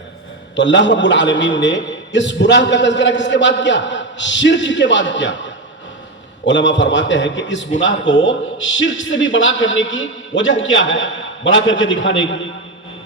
تو اللہ رب العالمین نے اس گناہ کا تذکرہ کس کے بعد کیا؟ شرک کے بعد کیا۔ علماء فرماتے ہیں کہ اس گناہ کو شرک سے بھی بڑا کرنے کی وجہ کیا ہے؟ بڑا کر کے دکھانے کی،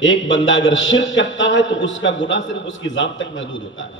ایک بندہ اگر شرک کرتا ہے تو اس کا گناہ صرف اس کی ذات تک محدود ہوتا ہے،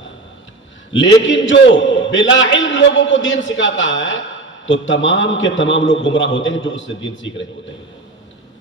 لیکن جو بلا علم لوگوں کو دین سکھاتا ہے تو تمام کے تمام لوگ گمراہ ہوتے ہیں جو اس سے دین سیکھ رہے ہوتے ہیں۔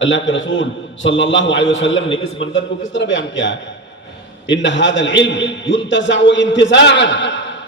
اللہ کے رسول صلی اللہ علیہ وسلم نے اس منظر کو کس طرح بیان کیا ہے؟ ان هذا العلم ينتزع انتزاعا،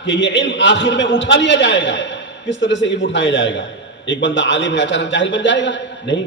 کہ یہ علم آخر میں اٹھا لیا جائے گا۔ کس طرح سے علم اٹھایا جائے گا؟ ایک بندہ عالم ہے اچانک جاہل بن جائے گا؟ نہیں،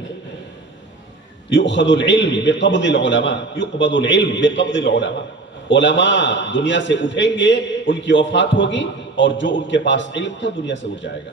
یؤخذ العلم بقبض العلماء، یقبض العلم بقبض العلماء۔ علماء دنیا سے اٹھیں گے، ان کی وفات ہوگی اور جو ان کے پاس علم تھا دنیا سے اٹھ جائے گا۔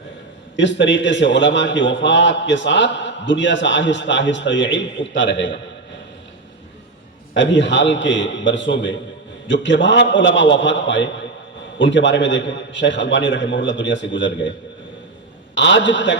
اس طریقے سے علماء کی وفات کے ساتھ دنیا سے آہستہ آہستہ یہ علم اٹھتا رہے گا۔ ابھی حال کے برسوں میں جو کبار علماء وفات پائے ان کے بارے میں دیکھیں، شیخ البانی رحمہ اللہ دنیا سے گزر گئے، آج تک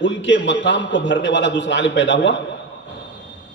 ان کے مقام کو بھرنے والا دوسرا عالم پیدا ہوا؟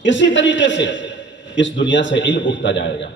اسی طریقے سے اس دنیا سے علم اٹھتا جائے گا۔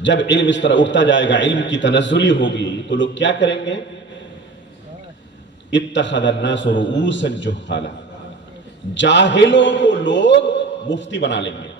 جب علم اس طرح اٹھتا جائے گا، علم کی تنزلی ہوگی تو لوگ کیا کریں گے؟ اتخذ الناس رؤوسا جہالا، جاہلوں کو لوگ مفتی بنا لیں گے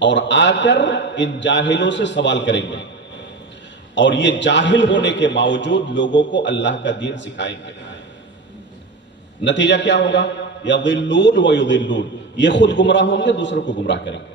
اور آ کر ان جاہلوں سے سوال کریں گے، اور یہ جاہل ہونے کے باوجود لوگوں کو اللہ کا دین سکھائیں گے۔ نتیجہ کیا ہوگا؟ یضلون ویضلون، یہ خود گمراہ ہوں گے، دوسروں کو گمراہ کریں گے۔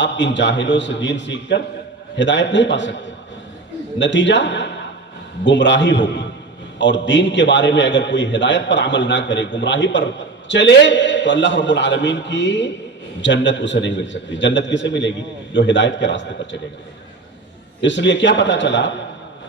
آپ ان جاہلوں سے دین سیکھ کر ہدایت نہیں پا سکتے، نتیجہ گمراہی ہوگی۔ اور دین کے بارے میں اگر کوئی ہدایت پر عمل نہ کرے، گمراہی پر چلے، تو اللہ رب العالمین کی جنت اسے نہیں مل سکتی۔ جنت کسے ملے گی؟ جو ہدایت کے راستے پر چلے گا۔ اس لیے کیا پتا چلا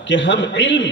کہ ہم علم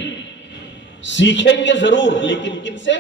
سیکھیں گے ضرور، لیکن کن سے؟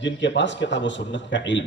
جن کے پاس کتاب و سنت کا علم۔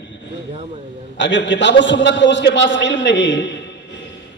اگر کتاب و سنت کا اس کے پاس علم نہیں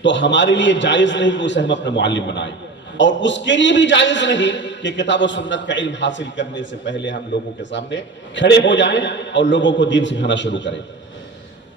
تو ہمارے لیے جائز نہیں کہ اسے ہم اپنا معلم بنائیں، اور اس کے لیے بھی جائز نہیں کہ کتاب و سنت کا علم حاصل کرنے سے پہلے ہم لوگوں کے سامنے کھڑے ہو جائیں اور لوگوں کو دین سکھانا شروع کریں۔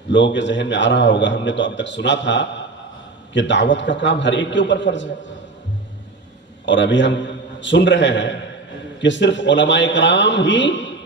لوگوں کے ذہن میں آ رہا ہوگا، ہم نے تو اب تک سنا تھا کہ دعوت کا کام ہر ایک کے اوپر فرض ہے، اور ابھی ہم سن رہے ہیں کہ صرف علماء کرام ہی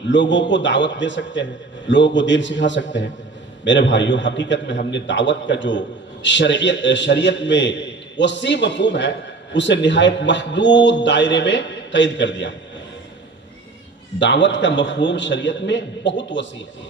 لوگوں کو دعوت دے سکتے ہیں، لوگوں کو دین سکھا سکتے ہیں۔ میرے بھائیوں، حقیقت میں ہم نے دعوت کا جو شریعت میں وسیع مفہوم ہے اسے نہایت محدود دائرے میں قید کر دیا۔ دعوت کا مفہوم شریعت میں بہت وسیع ہے،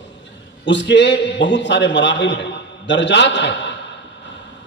اس کے بہت سارے مراحل ہیں، درجات ہیں۔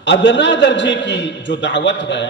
ادنا درجے کی جو دعوت ہے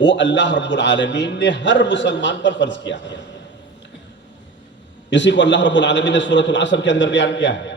وہ اللہ رب العالمین نے ہر مسلمان پر فرض کیا ہے۔ اسی کو اللہ رب العالمین نے سورۃ العصر کے اندر بیان کیا ہے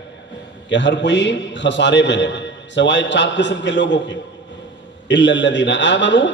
کہ ہر کوئی خسارے میں ہے سوائے 4 قسم کے لوگوں کے، الا الذین آمنوا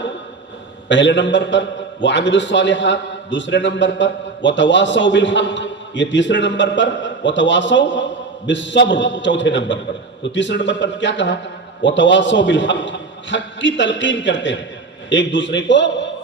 پہلے نمبر پر، وعملوا الصالحات دوسرے نمبر پر، وتواصوا بالحق یہ تیسرے نمبر پر، وتواصوا بالصبر چوتھے نمبر پر۔ تو تیسرے نمبر پر کیا کہا؟ وتواصوا بالحق، حق کی تلقین کرتے ہیں، ایک دوسرے کو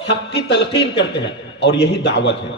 حق کی تلقین کرتے ہیں، اور یہی دعوت ہے۔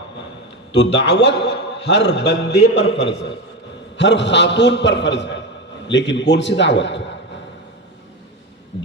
تو دعوت ہر بندے پر فرض ہے، ہر خاتون پر فرض ہے، لیکن کون سی دعوت؟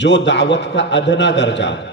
جو دعوت کا ادنا درجہ ہے،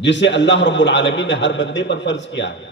جسے اللہ رب العالمین نے ہر بندے پر فرض کیا ہے،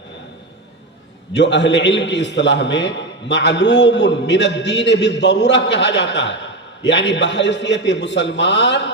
جو اہل علم کی اصطلاح میں معلوم من الدین بالضرورہ کہا جاتا ہے، یعنی بحیثیت مسلمان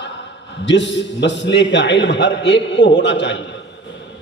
جس مسئلے کا علم ہر ایک کو ہونا چاہیے۔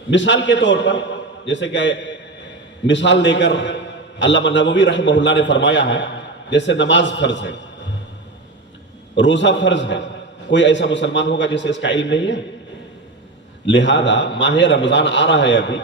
مثال کے طور پر، جیسے کہ مثال لے کر علامہ نووی رحمہ اللہ نے فرمایا ہے، جیسے نماز فرض ہے، روزہ فرض ہے، کوئی ایسا مسلمان ہوگا جسے اس کا علم نہیں ہے؟ لہذا ماہ رمضان آ رہا ہے، ابھی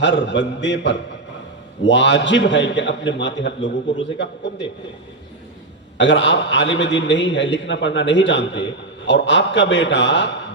ہر بندے پر واجب ہے کہ اپنے ماتحت لوگوں کو روزے کا حکم دے۔ اگر آپ عالم دین نہیں ہے، لکھنا پڑھنا نہیں جانتے، اور آپ کا بیٹا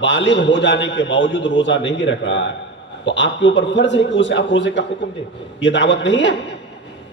بالغ ہو جانے کے باوجود روزہ نہیں رکھ رہا ہے، تو آپ کے اوپر فرض ہے کہ اسے آپ روزے کا حکم دیں. یہ دعوت نہیں ہے،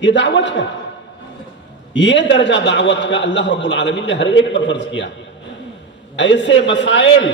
یہ دعوت ہے. یہ درجہ دعوت کا اللہ رب العالمین نے ہر ایک پر فرض کیا. ایسے مسائل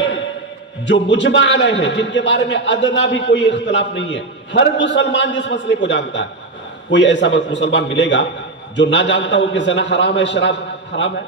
جو مجمع علیہ ہیں، جن کے بارے میں ادنا بھی کوئی اختلاف نہیں ہے، ہر مسلمان جس مسئلے کو جانتا ہے. کوئی ایسا مسلمان ملے گا جو نہ جانتا ہو کہ زنا حرام ہے، شراب حرام ہے؟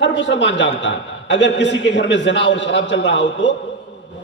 ہر مسلمان جانتا ہے. اگر کسی کے گھر میں زنا اور شراب چل رہا ہو تو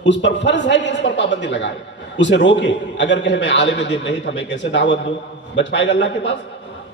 اس پر فرض ہے کہ اس پر پابندی لگائے، اسے روکے. اگر کہے میں عالم دین نہیں تھا، میں کیسے دعوت دوں؟ بچ پائے گا اللہ کے پاس؟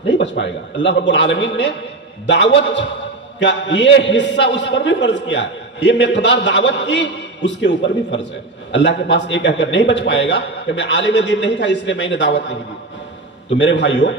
نہیں بچ پائے گا. اللہ رب العالمین نے دعوت کا یہ حصہ اس پر بھی فرض کیا ہے. یہ مقدار دعوت کی اس کے اوپر بھی فرض ہے. اللہ کے پاس ایک کہہ کر نہیں بچ پائے گا کہ میں عالم دین نہیں تھا اس لیے میں نے دعوت نہیں دی. تو میرے بھائیو،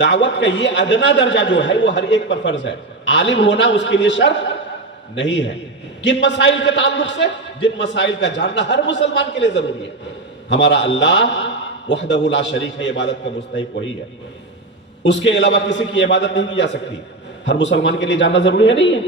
دعوت کا یہ ادنا درجہ جو ہے وہ ہر ایک پر فرض ہے. عالم ہونا اس کے لیے شرط نہیں ہے. کن مسائل کے تعلق سے؟ جن مسائل کا جاننا ہر مسلمان کے لیے ضروری ہے. ہمارا اللہ وحدہ لا شریک ہے، عبادت کا مستحق وہی ہے، اس کے علاوہ کسی کی عبادت نہیں کی جا سکتی. ہر مسلمان کے لیے جاننا ضروری ہے نہیں ہے؟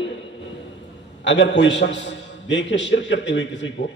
اگر کوئی شخص دیکھے شرک کرتے ہوئے کسی کو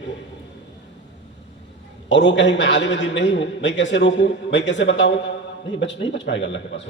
اور وہ کہے میں عالم دین نہیں ہوں، میں کیسے روکوں، میں کیسے بتاؤں؟ نہیں بچ پائے گا اللہ کے پاس.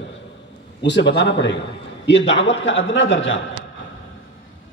اسے بتانا پڑے گا. یہ دعوت کا ادنا درجہ.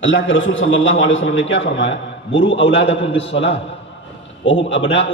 اللہ کے رسول صلی اللہ علیہ وسلم نے کیا فرمایا؟ مروا اولادکم بالصلاۃ وہم ابناء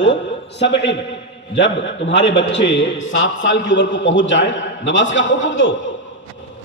7. جب تمہارے بچے 7 سال کی عمر کو پہنچ جائیں نماز کا حکم دو.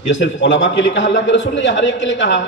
یہ صرف علماء کے لیے کہا اللہ کے رسول نے یا ہر ایک کے لیے کہا؟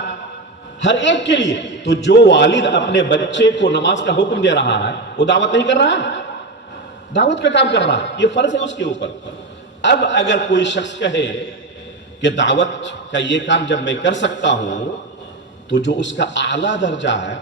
ہر ایک کے لیے. تو جو والد اپنے بچے کو نماز کا حکم دے رہا ہے وہ دعوت نہیں کر رہا ہے، دعوت کا کام کر رہا ہے. یہ فرض ہے اس کے اوپر. اب اگر کوئی شخص کہے کہ دعوت کا یہ کام جب میں کر سکتا ہوں تو جو اس کا اعلیٰ درجہ ہے،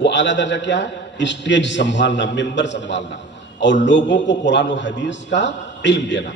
وہ اعلیٰ درجہ کیا ہے؟ اسٹیج سنبھالنا، ممبر سنبھالنا اور لوگوں کو قرآن و حدیث کا علم دینا.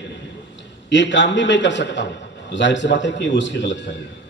یہ کام بھی میں کر سکتا ہوں. تو ظاہر سی بات ہے کہ اس کی غلط فہمی ہے.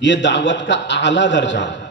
یہ دعوت کا اعلیٰ درجہ ہے.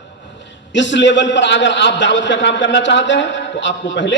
اس لیول پر اگر آپ دعوت کا کام کرنا چاہتے ہیں تو آپ کو پہلے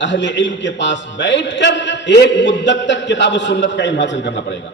اہل علم کے پاس بیٹھ کر ایک مدت تک کتاب و سنت کا علم حاصل کرنا پڑے گا.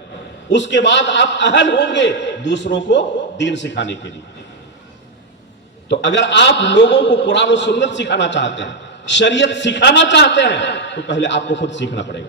اس کے بعد آپ اہل ہوں گے دوسروں کو دین سکھانے کے لیے. تو اگر آپ لوگوں کو قرآن و سنت سکھانا چاہتے ہیں، شریعت سکھانا چاہتے ہیں، تو پہلے آپ کو خود سیکھنا پڑے گا.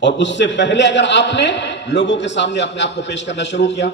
اور اس سے پہلے اگر آپ نے لوگوں کے سامنے اپنے آپ کو پیش کرنا شروع کیا،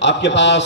آپ کے پاس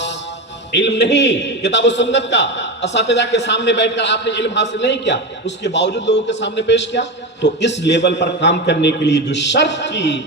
علم نہیں کتاب و سنت کا، اساتذہ کے سامنے بیٹھ کر آپ نے علم حاصل نہیں کیا، اس کے باوجود لوگوں کے سامنے پیش کیا، تو اس لیول پر کام کرنے کے لیے جو شرط تھی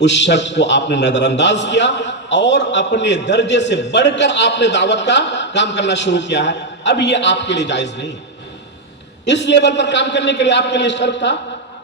اس شرط کو آپ نے نظر انداز کیا اور اپنے درجے سے بڑھ کر آپ نے دعوت کا کام کرنا شروع کیا ہے. اب یہ آپ کے لیے جائز نہیں ہے. اس لیول پر کام کرنے کے لیے آپ کے لیے شرط تھا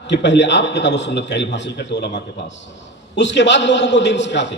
کہ پہلے آپ کتاب و سنت کا علم حاصل کرتے علماء کے پاس، اس کے بعد لوگوں کو دین سکھاتے.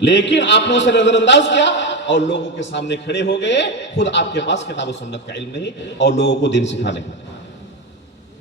لیکن آپ نے اسے نظر انداز کیا اور لوگوں کے سامنے کھڑے ہو گئے، خود آپ کے پاس کتاب و سنت کا علم نہیں اور لوگوں کو دین سکھانے کا.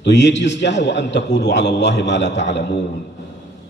تو یہ چیز کیا ہے؟ وَأَن تَقُولُوا عَلَى اللَّهِ مَا لَا تَعْلَمُونَ.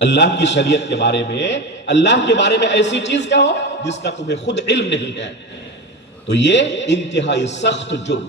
اللہ کی شریعت کے بارے میں، اللہ کے بارے میں ایسی چیز کہو جس کا تمہیں خود علم نہیں ہے. تو یہ انتہائی سخت جرم.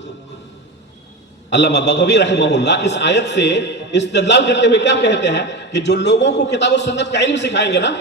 علامہ بغوی رحمہ اللہ اس آیت سے استدلال کرتے ہوئے کیا کہتے ہیں کہ جو لوگوں کو کتاب و سنت کا علم سکھائیں گے نا،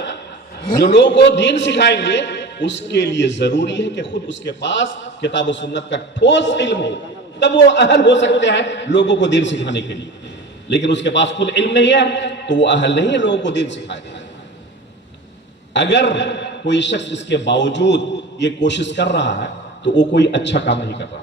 جو لوگوں کو دین سکھائیں گے، اس کے لیے ضروری ہے کہ خود اس کے پاس کتاب و سنت کا ٹھوس علم ہو، تب وہ اہل ہو سکتے ہیں لوگوں کو دین سکھانے کے لیے. لیکن اس کے پاس خود علم نہیں ہے تو وہ اہل نہیں ہے لوگوں کو دین سکھائے. اگر کوئی شخص اس کے باوجود یہ کوشش کر رہا ہے تو وہ کوئی اچھا کام نہیں کر رہا،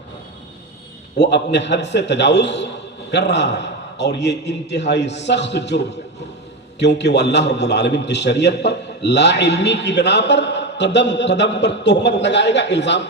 وہ اپنے حد سے تجاوز کر رہا ہے اور یہ انتہائی سخت جرم ہے، کیونکہ وہ اللہ رب العالمین کی شریعت پر لا علمی کی بنا پر قدم قدم پر تہمت لگائے گا، الزام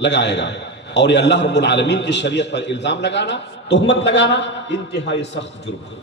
لگائے گا. اور یہ اللہ رب العالمین کی شریعت پر الزام لگانا، تہمت لگانا انتہائی سخت جرم ہے.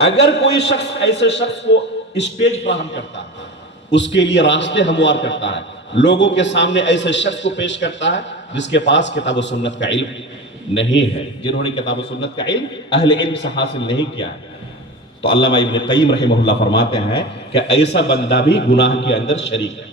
اگر کوئی شخص ایسے شخص کو اسٹیج فراہم کرتا ہے، اس کے لیے راستے ہموار کرتا ہے، لوگوں کے سامنے ایسے شخص کو پیش کرتا ہے جس کے پاس کتاب و سنت کا علم نہیں ہے، جنہوں نے کتاب و سنت کا علم اہل علم سے حاصل نہیں کیا ہے، تو علامہ ابن قیم رحمہ اللہ فرماتے ہیں کہ ایسا بندہ بھی گناہ کے اندر شریک ہے.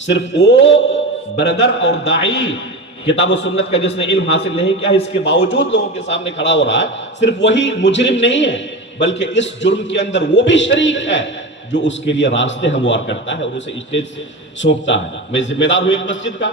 صرف وہ بردر اور داعی کتاب و سنت کا جس نے علم حاصل نہیں کیا، اس کے باوجود لوگوں کے سامنے کھڑا ہو رہا ہے، صرف وہی مجرم نہیں ہے بلکہ اس جرم کے اندر وہ بھی شریک ہے جو اس کے لیے راستے ہموار کرتا ہے اور اسے اسٹیج سونپتا ہے. میں ذمہ دار ہوں ایک مسجد کا،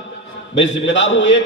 میں ذمہ دار ہوں ایک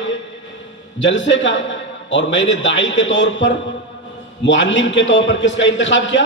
جلسے کا، اور میں نے داعی کے طور پر معلم کے طور پر کس کا انتخاب کیا؟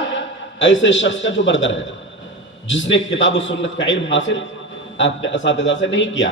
ایسے شخص کا جو برادر ہے، جس نے کتاب و سنت کا علم حاصل اپنے اساتذہ سے نہیں کیا.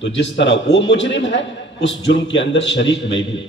تو جس طرح وہ مجرم ہے، اس جرم کے اندر شریک میں بھی.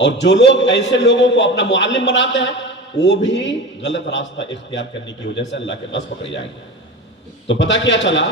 اور جو لوگ ایسے لوگوں کو اپنا معلم بناتے ہیں، وہ بھی غلط راستہ اختیار کرنے کی وجہ سے اللہ کے پاس پکڑے جائیں گے. تو پتہ کیا چلا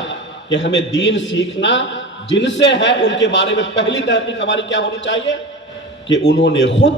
کہ ہمیں دین سیکھنا جن سے ہے ان کے بارے میں پہلی تحقیق ہماری کیا ہونی چاہیے کہ انہوں نے خود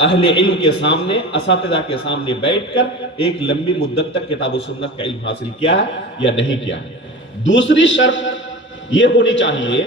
اہل علم کے سامنے، اساتذہ کے سامنے بیٹھ کر ایک لمبی مدت تک کتاب و سنت کا علم حاصل کیا ہے یا نہیں کیا ہے. دوسری شرط یہ ہونی چاہیے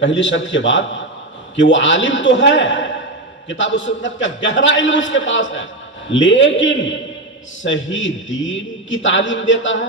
پہلی شرط کے بعد کہ وہ عالم تو ہے، کتاب و سنت کا گہرا علم اس کے پاس ہے، لیکن صحیح دین کی تعلیم دیتا ہے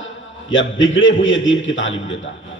یا بگڑے ہوئے دین کی تعلیم دیتا ہے.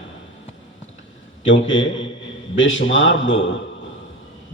کیونکہ بے شمار لوگ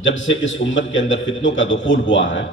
جب سے اس امت کے اندر فتنوں کا دخول ہوا ہے،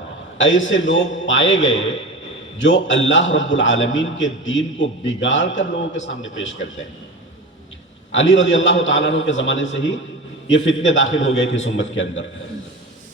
ایسے لوگ پائے گئے جو اللہ رب العالمین کے دین کو بگاڑ کر لوگوں کے سامنے پیش کرتے ہیں. علی رضی اللہ تعالیٰ عنہ کے زمانے سے ہی یہ فتنے داخل ہو گئے تھے اس امت کے اندر.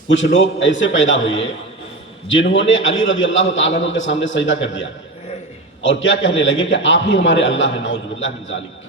کچھ لوگ ایسے پیدا ہوئے جنہوں نے علی رضی اللہ تعالیٰ عنہ کے سامنے سجدہ کر دیا اور کیا کہنے لگے کہ آپ ہی ہمارے اللہ ہیں، نعوذ باللہ من ذالک.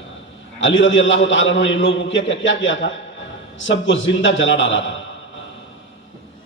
علی رضی اللہ تعالیٰ عنہ نے ان لوگوں کو کیا کیا تھا؟ سب کو زندہ جلا ڈالا تھا.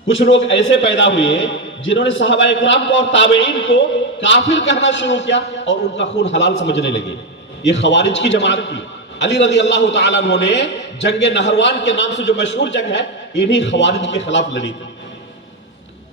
کچھ لوگ ایسے پیدا ہوئے جنہوں نے صحابہ اکرام کو اور تابعین کو کافر کہنا شروع کیا اور ان کا خون حلال سمجھنے لگے. یہ خوارج کی جماعت تھی. علی رضی اللہ تعالیٰ عنہ نے جنگ نہروان کے نام سے جو مشہور جنگ ہے، انہی خوارج کے خلاف لڑی تھی.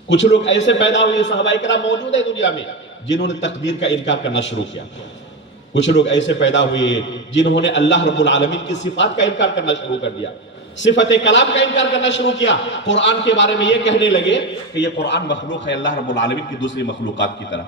کچھ لوگ ایسے پیدا ہوئے، صحابہ اکرام موجود ہیں دنیا میں، جنہوں نے تقدیر کا انکار کرنا شروع کیا. کچھ لوگ ایسے پیدا ہوئے جنہوں نے اللہ رب العالمین کی صفات کا انکار کرنا شروع کر دیا، صفت کلام کا انکار کرنا شروع کیا. قرآن کے بارے میں یہ کہنے لگے کہ یہ قرآن مخلوق ہے اللہ رب العالمین کی دوسری مخلوقات کی طرح.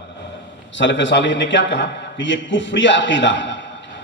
سلف صالح نے کیا کہا کہ یہ کفریہ عقیدہ ہے،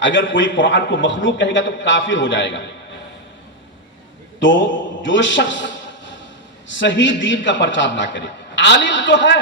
اگر کوئی قرآن کو مخلوق کہے گا تو کافر ہو جائے گا. تو جو شخص صحیح دین کا پرچار نہ کرے، عالم تو ہے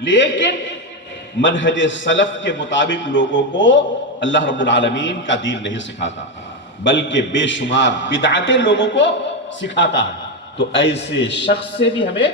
لیکن منہج سلف کے مطابق لوگوں کو اللہ رب العالمین کا دین نہیں سکھاتا بلکہ بے شمار بدعتیں لوگوں کو سکھاتا ہے، تو ایسے شخص سے بھی ہمیں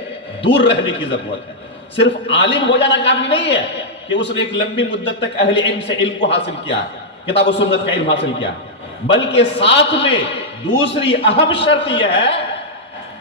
دور رہنے کی ضرورت ہے. صرف عالم ہو جانا کافی نہیں ہے کہ اس نے ایک لمبی مدت تک اہل علم سے علم کو حاصل کیا ہے، کتاب و سنت کا علم حاصل کیا ہے، بلکہ ساتھ میں دوسری اہم شرط یہ ہے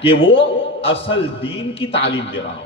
کہ وہ اصل دین کی تعلیم دے رہا ہو،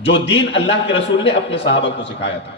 جو دین اللہ کے رسول نے اپنے صحابہ کو سکھایا تھا،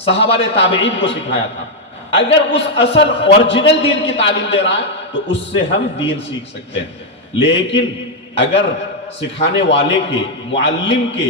صحابہ نے تابعین کو سکھایا تھا. اگر اس اصل اوریجنل دین کی تعلیم دے رہا ہے تو اس سے ہم دین سیکھ سکتے ہیں. لیکن اگر سکھانے والے کے، معلم کے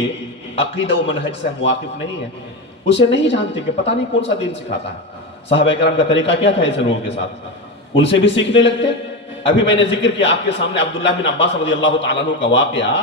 عقیدہ و منہج سے ہم واقف نہیں ہیں، اسے نہیں جانتے کہ پتہ نہیں کون سا دین سکھاتا ہے. صحابہ کرام کا طریقہ کیا تھا ایسے لوگوں کے ساتھ؟ ان سے بھی سیکھنے لگتے. ابھی میں نے ذکر کیا آپ کے سامنے عبداللہ بن عباس رضی اللہ تعالیٰ عنہ کا واقعہ.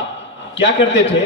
کیا کرتے تھے؟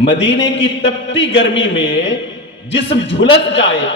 مدینے کی تپتی گرمی میں جسم جھلس جائے،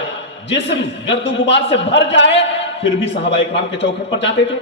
جسم گرد و غبار سے بھر جائے، پھر بھی صحابہ اکرام کے چوکھٹ پر جاتے تھے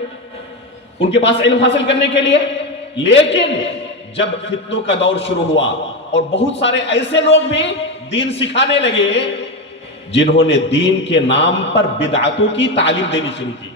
ان کے پاس علم حاصل کرنے کے لیے. لیکن جب فتنوں کا دور شروع ہوا اور بہت سارے ایسے لوگ بھی دین سکھانے لگے جنہوں نے دین کے نام پر بدعتوں کی تعلیم دینی شروع کی،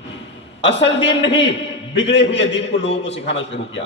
اصل دین نہیں، بگڑے ہوئے دین کو لوگوں کو سکھانا شروع کیا،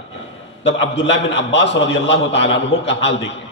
تب عبداللہ بن عباس رضی اللہ تعالیٰ عنہ کا حال دیکھیں،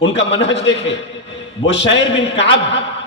ان کا منہج دیکھیں. بشیر بن کعب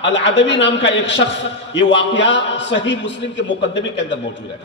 العدوی نام کا ایک شخص، یہ واقعہ صحیح مسلم کے مقدمے کے اندر موجود ہے.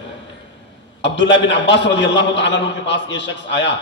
عبداللہ بن عباس رضی اللہ تعالیٰ عنہ کے پاس یہ شخص آیا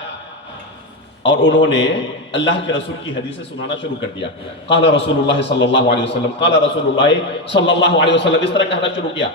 اور انہوں نے اللہ کے رسول کی حدیثیں سنانا شروع کر دیا. قال رسول اللہ صلی اللہ علیہ وسلم، قال رسول اللہ صلی اللہ علیہ وسلم، اس طرح کہنا شروع کیا.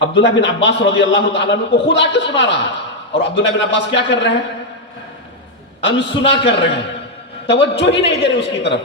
عبداللہ بن عباس رضی اللہ تعالیٰ عنہ کو خود آ کے سنا رہا ہے اور عبداللہ بن عباس کیا کر رہے ہیں؟ انسنا کر رہے ہیں، توجہ ہی نہیں دے رہے اس کی طرف،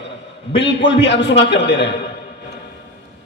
بالکل بھی انسنا کر دے رہے ہیں.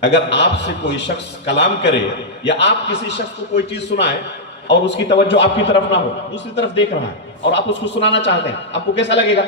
اگر آپ سے کوئی شخص کلام کرے یا آپ کسی شخص کو کوئی چیز سنائے اور اس کی توجہ آپ کی طرف نہ ہو، دوسری طرف دیکھ رہا ہے اور آپ اس کو سنانا چاہتے ہیں، آپ کو کیسا لگے گا؟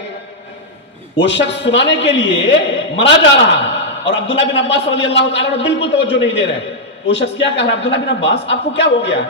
وہ شخص سنانے کے لیے مرا جا رہا ہے اور عبداللہ بن عباس رضی اللہ تعالیٰ عنہ بالکل توجہ نہیں دے رہے. وہ شخص کیا کہہ رہا ہے؟ عبداللہ بن عباس آپ کو کیا ہو گیا؟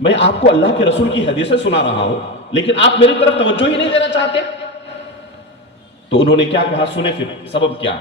میں آپ کو اللہ کے رسول کی حدیثیں سنا رہا ہوں لیکن آپ میری طرف توجہ ہی نہیں دینا چاہتے. تو انہوں نے کیا کہا؟ سنے پھر سبب کیا.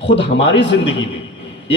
خود ہماری زندگی میں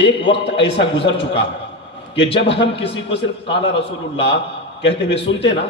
ایک وقت ایسا گزر چکا ہے کہ جب ہم کسی کو صرف قال رسول اللہ کہتے ہوئے سنتے نا،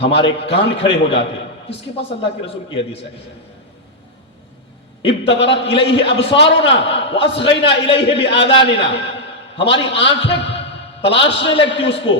ہمارے کان کھڑے ہو جاتے، کس کے پاس اللہ کے رسول کی حدیث ہے؟ ابتدرت الیہ ابصارنا واسغینا الیہ بآذاننا، ہماری آنکھیں تلاشنے لگتی اس کو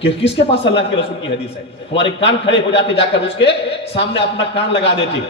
کہ کس کے پاس اللہ کے رسول کی حدیث ہے، ہمارے کان کھڑے ہو جاتے، جا کر اس کے سامنے اپنا کان لگا دیتے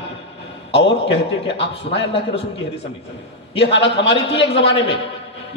اور کہتے کہ آپ سنائیں اللہ کے رسول کی حدیث ہم نہیں سنیں۔ یہ حالت ہماری تھی ایک زمانے میں،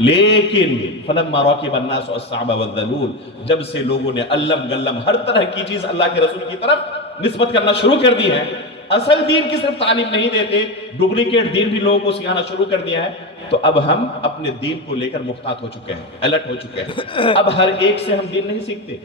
لیکن فلما راکب الناس الصعب والذلول، جب سے لوگوں نے علم گلم ہر طرح کی چیز اللہ کے رسول کی طرف نسبت کرنا شروع کر دی ہے، اصل دین کی صرف تعلیم نہیں دیتے، ڈپلیکیٹ دین بھی لوگوں کو سکھانا شروع کر دیا ہے، تو اب ہم اپنے دین کو لے کر محتاط ہو چکے ہیں، الرٹ ہو چکے ہیں۔ اب ہر ایک سے ہم دین نہیں سیکھتے،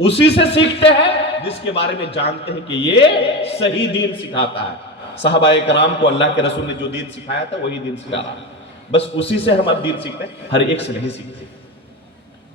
اسی سے سیکھتے ہیں جس کے بارے میں جانتے ہیں کہ یہ صحیح دین سکھاتا ہے۔ صحابہ کرام کو اللہ کے رسول نے جو دین سکھایا تھا وہی دین سکھا رہا ہے، بس اسی سے ہم اب دین سیکھتے ہیں، ہر ایک سے نہیں سیکھتے۔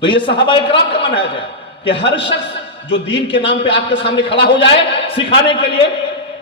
تو یہ صحابہ کرام کا منہج ہے کہ ہر شخص جو دین کے نام پہ آپ کے سامنے کھڑا ہو جائے سکھانے کے لیے،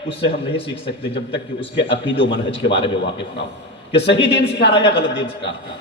اس سے ہم نہیں سیکھ سکتے جب تک کہ اس کے عقیدے و منہج کے بارے میں واقف نہ ہو کہ صحیح دین سکھا رہا ہے یا غلط دین سکھا رہا ہے۔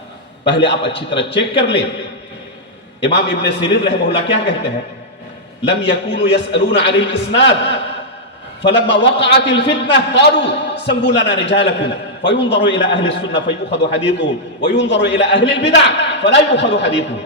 پہلے آپ اچھی طرح چیک کر لیں۔ امام ابن سیرین رحمہ اللہ کیا کہتے ہیں؟ لم يكونوا يسألون عن الاسناد فلما وقعت الفتنة قالوا سموا لنا رجالكم فينظر إلى أهل السنة فيؤخذ حديثهم وينظر إلى أهل البدع فلا يؤخذ حديثهم۔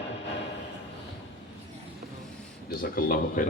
جزاک اللہ خیر،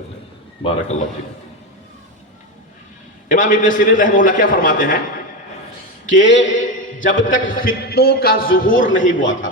بارک اللہ فیک۔ امام ابن سیرین رحمہ اللہ کیا فرماتے ہیں کہ جب تک فتنوں کا ظہور نہیں ہوا تھا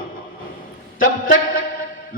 تب تک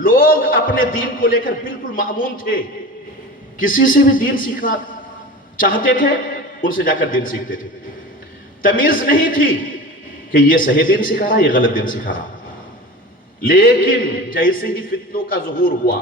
لوگ اپنے دین کو لے کر بالکل مأمون تھے، کسی سے بھی دین سیکھنا چاہتے تھے ان سے جا کر دین سیکھتے تھے، تمیز نہیں تھی کہ یہ صحیح دین سکھا رہا یہ غلط دین سکھا رہا۔ لیکن جیسے ہی فتنوں کا ظہور ہوا،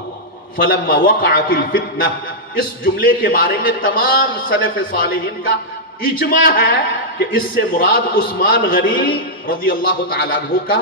فلما وقعت الفتنہ، اس جملے کے بارے میں تمام سلف صالحین کا اجماع ہے کہ اس سے مراد عثمان غنی رضی اللہ تعالیٰ عنہ کا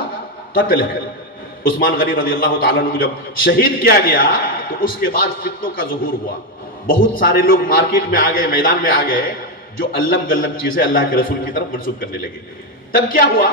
قتل ہے۔ عثمان غنی رضی اللہ تعالیٰ عنہ کو جب شہید کیا گیا تو اس کے بعد فتنوں کا ظہور ہوا، بہت سارے لوگ مارکیٹ میں آ گئے، میدان میں آ گئے، جو علم گلم چیزیں اللہ کے رسول کی طرف منسوب کرنے لگے۔ تب کیا ہوا؟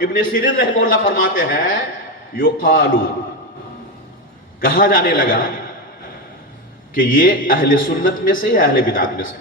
ابن سیرین رحمہ اللہ فرماتے ہیں یقالو، کہا جانے لگا کہ یہ اہل سنت میں سے یا اہل بدعت میں سے،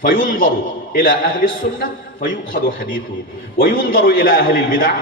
فینظر الی اہل السنت فیؤخذ حدیثہ وینظر الی اہل البدع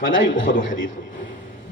فلا یؤخذ حدیثہ۔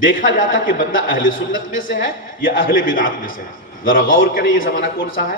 دیکھا جاتا کہ بندہ اہل سنت میں سے ہے یا اہل بدعت میں سے ہے۔ ذرا غور کریں یہ زمانہ کون سا ہے؟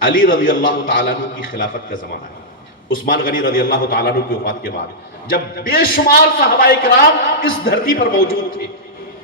علی رضی اللہ تعالیٰ عنہ کی خلافت کا زمانہ ہے، عثمان غنی رضی اللہ تعالیٰ عنہ کی وفات کے بعد، جب بے شمار صحابہ کرام اس دھرتی پر موجود تھے،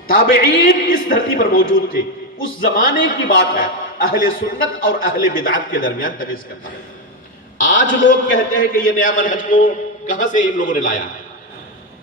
تابعین اس دھرتی پر موجود تھے، اس زمانے کی بات ہے۔ اہل سنت اور اہل بدعت کے درمیان تمیز کرتا ہے۔ آج لوگ کہتے ہیں کہ یہ نیا منہج کو کہاں سے ان لوگوں نے لایا ہے؟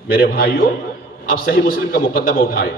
میرے بھائیوں، آپ صحیح مسلم کا مقدمہ اٹھائے،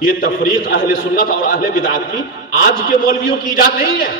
یہ تفریق اہل سنت اور اہل بدعت کی آج کے مولویوں کی ایجاد نہیں ہے۔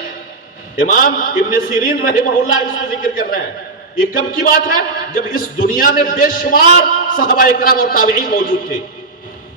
امام ابن سیرین رحمہ اللہ اس کو ذکر کر رہے ہیں۔ یہ کب کی بات ہے؟ جب اس دنیا میں بے شمار صحابہ اکرام اور تابعین موجود تھے۔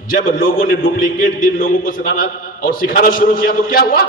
جب لوگوں نے ڈپلیکیٹ دین لوگوں کو سنانا اور سکھانا شروع کیا تو کیا ہوا؟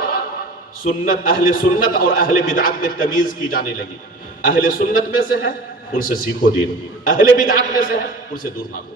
اہل سنت اور اہل بدعت میں تمیز کی جانے لگی۔ اہل سنت میں سے ہے ان سے سیکھو دین، اہل بدعت میں سے ہے ان سے دور بھاگو۔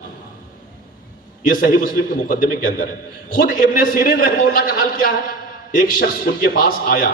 یہ صحیح مسلم کے مقدمے کے اندر ہے۔ خود ابن سیرین رحمہ اللہ کا حال کیا ہے؟ ایک شخص ان کے پاس آیا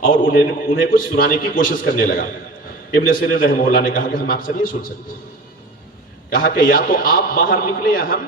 اور انہیں کچھ سنانے کی کوشش کرنے لگا۔ ابن سیرین رحمہ اللہ نے کہا کہ ہم آپ سے نہیں سن سکتے۔ کہا کہ یا تو آپ باہر نکلے یا ہم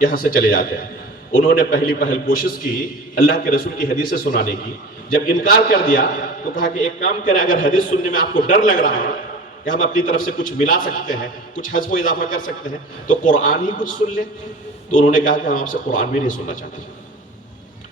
یہاں سے چلے جاتے ہیں۔ انہوں نے پہلی کوشش کی اللہ کے رسول کی حدیثیں سنانے کی۔ جب انکار کر دیا تو کہا کہ ایک کام کریں، اگر حدیث سننے میں آپ کو ڈر لگ رہا ہے کہ ہم اپنی طرف سے کچھ ملا سکتے ہیں، کچھ حذف و اضافہ کر سکتے ہیں، تو قرآن ہی کچھ سن لیں۔ تو انہوں نے کہا کہ ہم آپ سے قرآن بھی نہیں سننا چاہتے،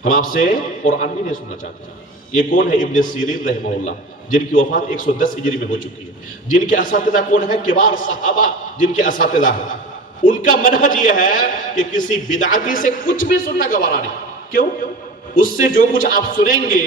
ہم آپ سے قرآن بھی نہیں سننا چاہتے۔ یہ کون ہے؟ ابن سیرین رحمہ اللہ، جن کی وفات 110 ہجری میں ہو چکی ہے، جن کے اساتذہ کون ہیں؟ کبار صحابہ جن کے اساتذہ ہیں۔ ان کا منہج یہ ہے کہ کسی بدعتی سے کچھ بھی سننا گوارا نہیں۔ کیوں؟ اس سے جو کچھ آپ سنیں گے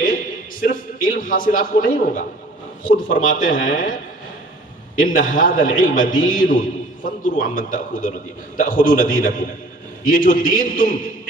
صرف علم حاصل آپ کو نہیں ہوگا۔ خود فرماتے ہیں ان هذا العلم دین فانظروا عمن تأخذون دینکم۔ یہ جو دین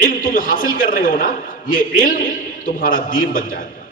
علم تم حاصل کر رہے ہو نا، یہ علم تمہارا دین بن جائے گا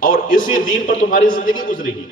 اور اسی دین پر تمہاری زندگی گزرے گی۔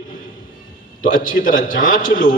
تو اچھی طرح جانچ لو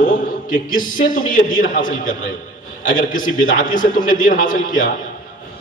کہ کس سے تم یہ دین حاصل کر رہے ہو۔ اگر کسی بدعتی سے تم نے دین حاصل کیا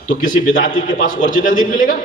تو کسی بدعتی کے پاس اوریجنل دین ملے گا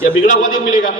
یا بگڑا ہوا دین ملے گا؟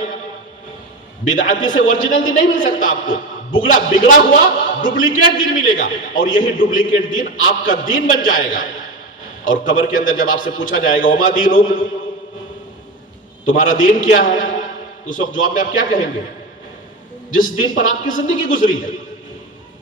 بدعتی سے اوریجنل دین نہیں مل سکتا آپ کو، بگڑا ہوا ڈپلیکیٹ دین ملے گا، اور یہی ڈپلیکیٹ دین آپ کا دین بن جائے گا. اور قبر کے اندر جب آپ سے پوچھا جائے گا وما دینک، تمہارا دین کیا ہے، تو اس وقت جواب میں آپ کیا کہیں گے؟ جس دین پر آپ کی زندگی گزری ہے.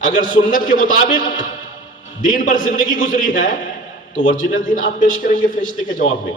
اگر سنت کے مطابق دین پر زندگی گزری ہے تو ورجنل دین آپ پیش کریں گے فرشتے کے جواب میں،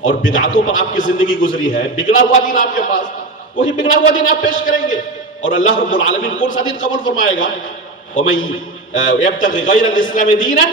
اور بدعتوں پر آپ کی زندگی گزری ہے، بگڑا ہوا دین آپ کے پاس، وہی بگڑا ہوا دین آپ پیش کریں گے. اور اللہ رب العالمین کون سا دین قبول فرمائے گا؟ وَمَن يَبْتَغِ غَيْرَ الْإِسْلَامِ دِينًا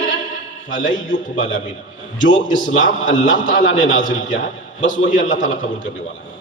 فَلَن يُقْبَلَ مِنْهُ، جو اسلام اللہ تعالیٰ نے نازل کیا ہے بس وہی اللہ تعالیٰ قبول کرنے والا ہے.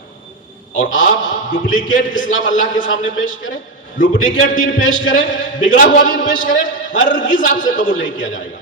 اور آپ ڈپلیکیٹ اسلام اللہ کے سامنے پیش کریں، ڈپلیکیٹ دین پیش کریں، بگڑا ہوا دین پیش کریں، ہرگز آپ سے قبول نہیں کیا جائے گا.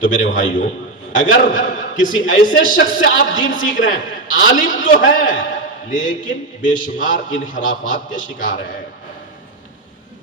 تو میرے بھائیو، اگر کسی ایسے شخص سے آپ دین سیکھ رہے ہیں، عالم تو ہے لیکن بے شمار انحرافات کے شکار ہے،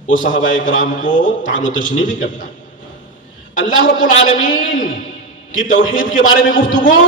وہ صحابہ اکرام کو طعن و تشنیع بھی کرتا ہے، اللہ رب العالمین کی توحید کے بارے میں گفتگو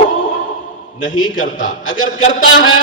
نہیں کرتا. اگر کرتا ہے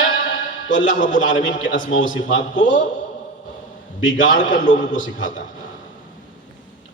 تو اللہ رب العالمین کے اسماء و صفات کو بگاڑ کر لوگوں کو سکھاتا ہے.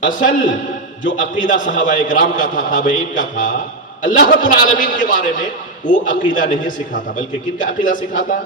اصل جو عقیدہ صحابہ اکرام کا تھا، تابعین کا تھا، اللہ رب العالمین کے بارے میں وہ عقیدہ نہیں سکھاتا، بلکہ کن کا عقیدہ سکھاتا؟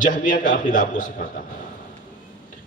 جہمیہ کا عقیدہ آپ کو سکھاتا،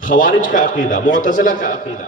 خوارج کا عقیدہ، معتزلہ کا عقیدہ،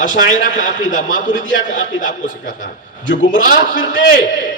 اشاعرہ کا عقیدہ، ماتریدیہ کا عقیدہ آپ کو سکھاتا ہے. جو گمراہ فرقے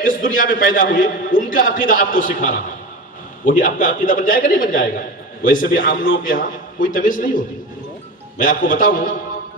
اس دنیا میں پیدا ہوئے ان کا عقیدہ آپ کو سکھا رہا ہے. وہی آپ کا عقیدہ بن جائے گا؟ نہیں بن جائے گا. ویسے بھی عام لوگوں کے یہاں کوئی تمیز نہیں ہوتی. میں آپ کو بتاؤں،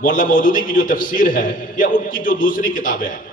مولانا مودودی کی جو تفسیر ہے یا ان کی جو دوسری کتابیں ہیں،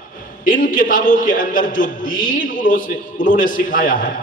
ان کتابوں کے اندر جو دین انہوں نے سکھایا ہے،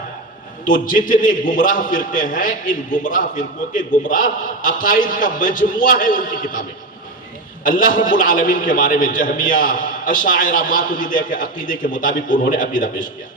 تو جتنے گمراہ فرقے ہیں ان گمراہ فرقوں کے گمراہ عقائد کا مجموعہ ہے ان کی کتابیں. اللہ رب العالمین کے بارے میں جہمیہ، اشاعرہ، ماتریدیہ کے عقیدے کے مطابق انہوں نے عقیدہ پیش کیا،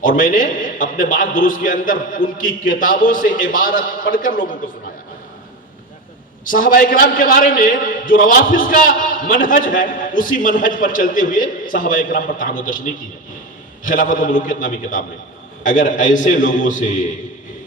اور میں نے اپنے بعض دروس کے اندر ان کی کتابوں سے عبارت پڑھ کر لوگوں کو سنایا. صحابہ اکرام کے بارے میں جو روافض کا منہج ہے اسی منہج پر چلتے ہوئے صحابہ اکرام پر طعن و تشنیع کی ہے. خلافت و ملوکیت نامی کتاب میں اگر ایسے لوگوں سے،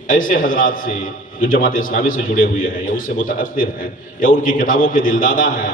ایسے حضرات سے جو جماعت اسلامی سے جڑے ہوئے ہیں یا اس سے متاثر ہیں یا ان کی کتابوں کے دلدادہ ہیں،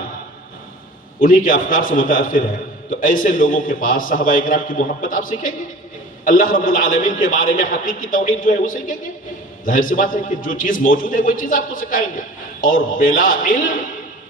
انہی کے افکار سے متاثر ہیں، تو ایسے لوگوں کے پاس صحابہ اکرام کی محبت آپ سیکھیں گے؟ اللہ رب العالمین کے بارے میں حقیقی توحید جو ہے وہ سیکھیں گے؟ ظاہر سی بات ہے کہ جو چیز موجود ہے وہی چیز آپ کو سکھائیں گے. اور بلا علم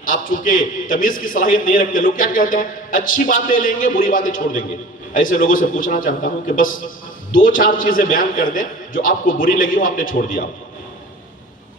آپ چونکہ تمیز کی صلاحیت نہیں رکھتے، لوگ کیا کہتے ہیں؟ اچھی باتیں لیں گے، بری باتیں چھوڑ دیں گے. ایسے لوگوں سے پوچھنا چاہتا ہوں کہ بس 2-4 چیزیں بیان کر دیں جو آپ کو بری لگی ہو، آپ نے چھوڑ دیا.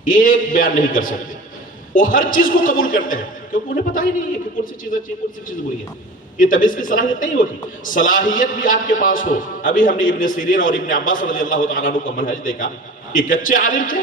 ایک بیان نہیں کر سکتے. وہ ہر چیز کو قبول کرتے ہیں کیونکہ انہیں پتہ ہی نہیں ہے کہ کون سی چیز اچھی ہے، کون سی چیز بری ہے. یہ تمیز کی صلاحیت نہیں ہوتی. صلاحیت بھی آپ کے پاس ہو. ابھی ہم نے ابن سیرین اور ابن عباس رضی اللہ تعالیٰ عنہ کا منہج دیکھا کہ کچے عالم تھے،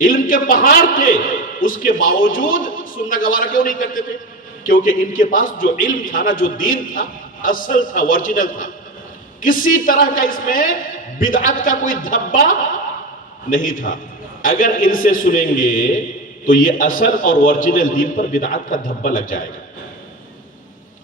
علم کے پہاڑ تھے، اس کے باوجود سننا گوارا کیوں نہیں کرتے تھے؟ کیونکہ ان کے پاس جو علم تھا نا، جو دین تھا، اصل تھا، ورجنل تھا. کسی طرح کا اس میں بدعت کا کوئی دھبا نہیں تھا. اگر ان سے سنیں گے تو یہ اصل اور ورجنل دین پر بدعت کا دھبا لگ جائے گا،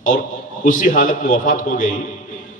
اور اسی حالت میں وفات ہو گئی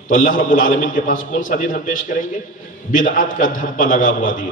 تو اللہ رب العالمین کے پاس کون سا دین ہم پیش کریں گے؟ بدعت کا دھبا لگا ہوا دین.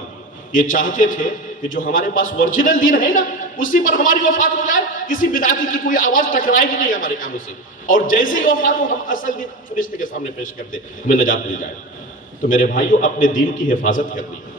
یہ چاہتے تھے کہ جو ہمارے پاس ورجنل دین ہے نا اسی پر ہماری وفات ہو جائے، کسی بدعتی کی کوئی آواز ٹکرائے گی نہیں ہمارے کانوں سے، اور جیسے ہی وفات ہو ہم اصل دین فرشتے کے سامنے پیش کر دیں، ہمیں نجات مل جائے. تو میرے بھائیو، اپنے دین کی حفاظت کرنی ہے.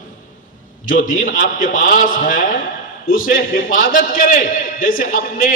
جو دین آپ کے پاس ہے اسے حفاظت کریں، جیسے اپنے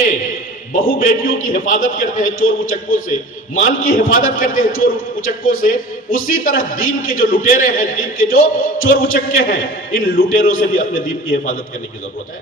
بہو بیٹیوں کی حفاظت کرتے ہیں چور اچکوں سے، مال کی حفاظت کرتے ہیں چور اچکوں سے، اسی طرح دین کے جو لٹیرے ہیں، دین کے جو چور اچکے ہیں، ان لٹیروں سے بھی اپنے دین کی حفاظت کرنے کی ضرورت ہے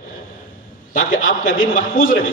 تاکہ آپ کا دین محفوظ رہے.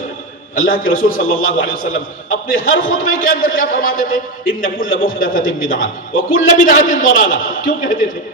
اللہ کے رسول صلی اللہ علیہ وسلم اپنے ہر خطبے کے اندر کیا فرماتے تھے؟ ان کل محدثۃ بدعہ وکل بدعۃ ضلالہ. کیوں کہتے تھے؟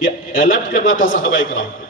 یہ الرٹ کرنا تھا صحابہ اکرام کو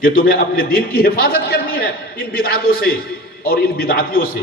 کہ تمہیں اپنے دین کی حفاظت کرنی ہے ان بدعتوں سے اور ان بدعتیوں سے.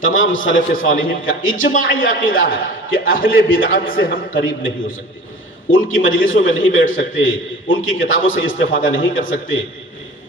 تمام سلف صالحین کا اجماعی عقیدہ ہے کہ اہل بدعت سے ہم قریب نہیں ہو سکتے، ان کی مجلسوں میں نہیں بیٹھ سکتے، ان کی کتابوں سے استفادہ نہیں کر سکتے،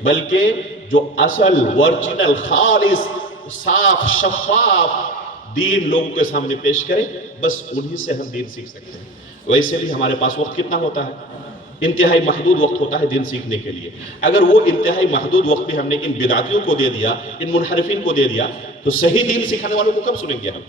بلکہ جو اصل ورجنل خالص صاف شفاف دین لوگوں کے سامنے پیش کرے، بس انہی سے ہم دین سیکھ سکتے ہیں. ویسے بھی ہمارے پاس وقت کتنا ہوتا ہے؟ انتہائی محدود وقت ہوتا ہے دین سیکھنے کے لیے. اگر وہ انتہائی محدود وقت بھی ہم نے ان بدعتیوں کو دے دیا, ان منحرفین کو دے دیا, تو صحیح دین سکھانے والوں کو کب سنیں گے ہم؟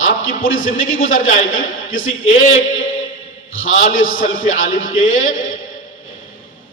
آپ کی پوری زندگی گزر جائے گی کسی ایک خالص سلف عالم کے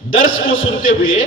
درس کو سنتے ہوئے,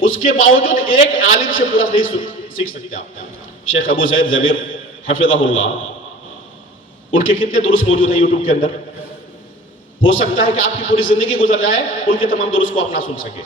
اس کے باوجود ایک عالم سے پورا نہیں سیکھ سکتے آپ. شیخ ابو زید زبیر حفظہ اللہ, ان کے کتنے درس موجود ہیں یوٹیوب کے اندر. ہو سکتا ہے کہ آپ کی پوری زندگی گزر جائے ان کے تمام درس کو آپ نہ سن سکے,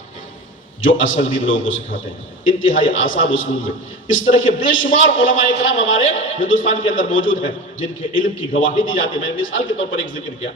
جو اصل دین لوگوں کو سکھاتے ہیں انتہائی آسان اسلوب میں. اس طرح کے بے شمار علماء اکرام ہمارے ہندوستان کے اندر موجود ہیں جن کے علم کی گواہی دی جاتی ہے. میں نے مثال کے طور پر ایک ذکر کیا.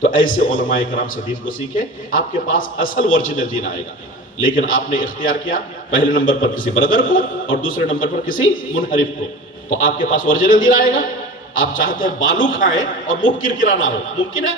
تو ایسے علماء اکرام سے دین کو سیکھیں, آپ کے پاس اصل ورجنل دین آئے گا. لیکن آپ نے اختیار کیا پہلے نمبر پر کسی برادر کو اور دوسرے نمبر پر کسی منحرف کو, تو آپ کے پاس ورجنل دین آئے گا. آپ چاہتے ہیں بالو کھائیں اور منہ کرکرانا ہو, ممکن ہے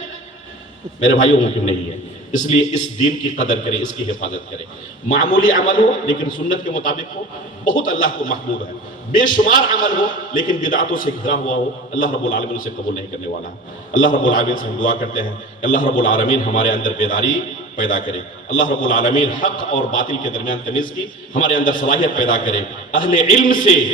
میرے بھائیوں؟ ممکن نہیں ہے. اس لیے اس دین کی قدر کریں, اس کی حفاظت کریں. معمولی عمل ہو لیکن سنت کے مطابق ہو, بہت اللہ کو محبوب ہے. بے شمار عمل ہو لیکن بدعتوں سے گھرا ہوا ہو, اللہ رب العالمین اسے قبول نہیں کرنے والا ہے. اللہ رب العالمین سے ہم دعا کرتے ہیں کہ اللہ رب العالمین ہمارے اندر بیداری پیدا کرے. اللہ رب العالمین حق اور باطل کے درمیان تمیز کی ہمارے اندر صلاحیت پیدا کرے. اہل علم سے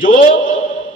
جو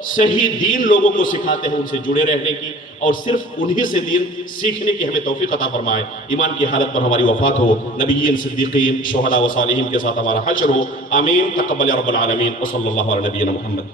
صحیح دین لوگوں کو سکھاتے ہیں ان سے جڑے رہنے کی, اور صرف انہی سے دین سیکھنے کی ہمیں توفیق عطا فرمائے. ایمان کی حالت پر ہماری وفات ہو, نبیین, صدیقین, شہداء و صالحین کے ساتھ ہمارا حشر ہو. آمین. تقبل یا رب العالمین. وصلی اللہ علی نبینا محمد.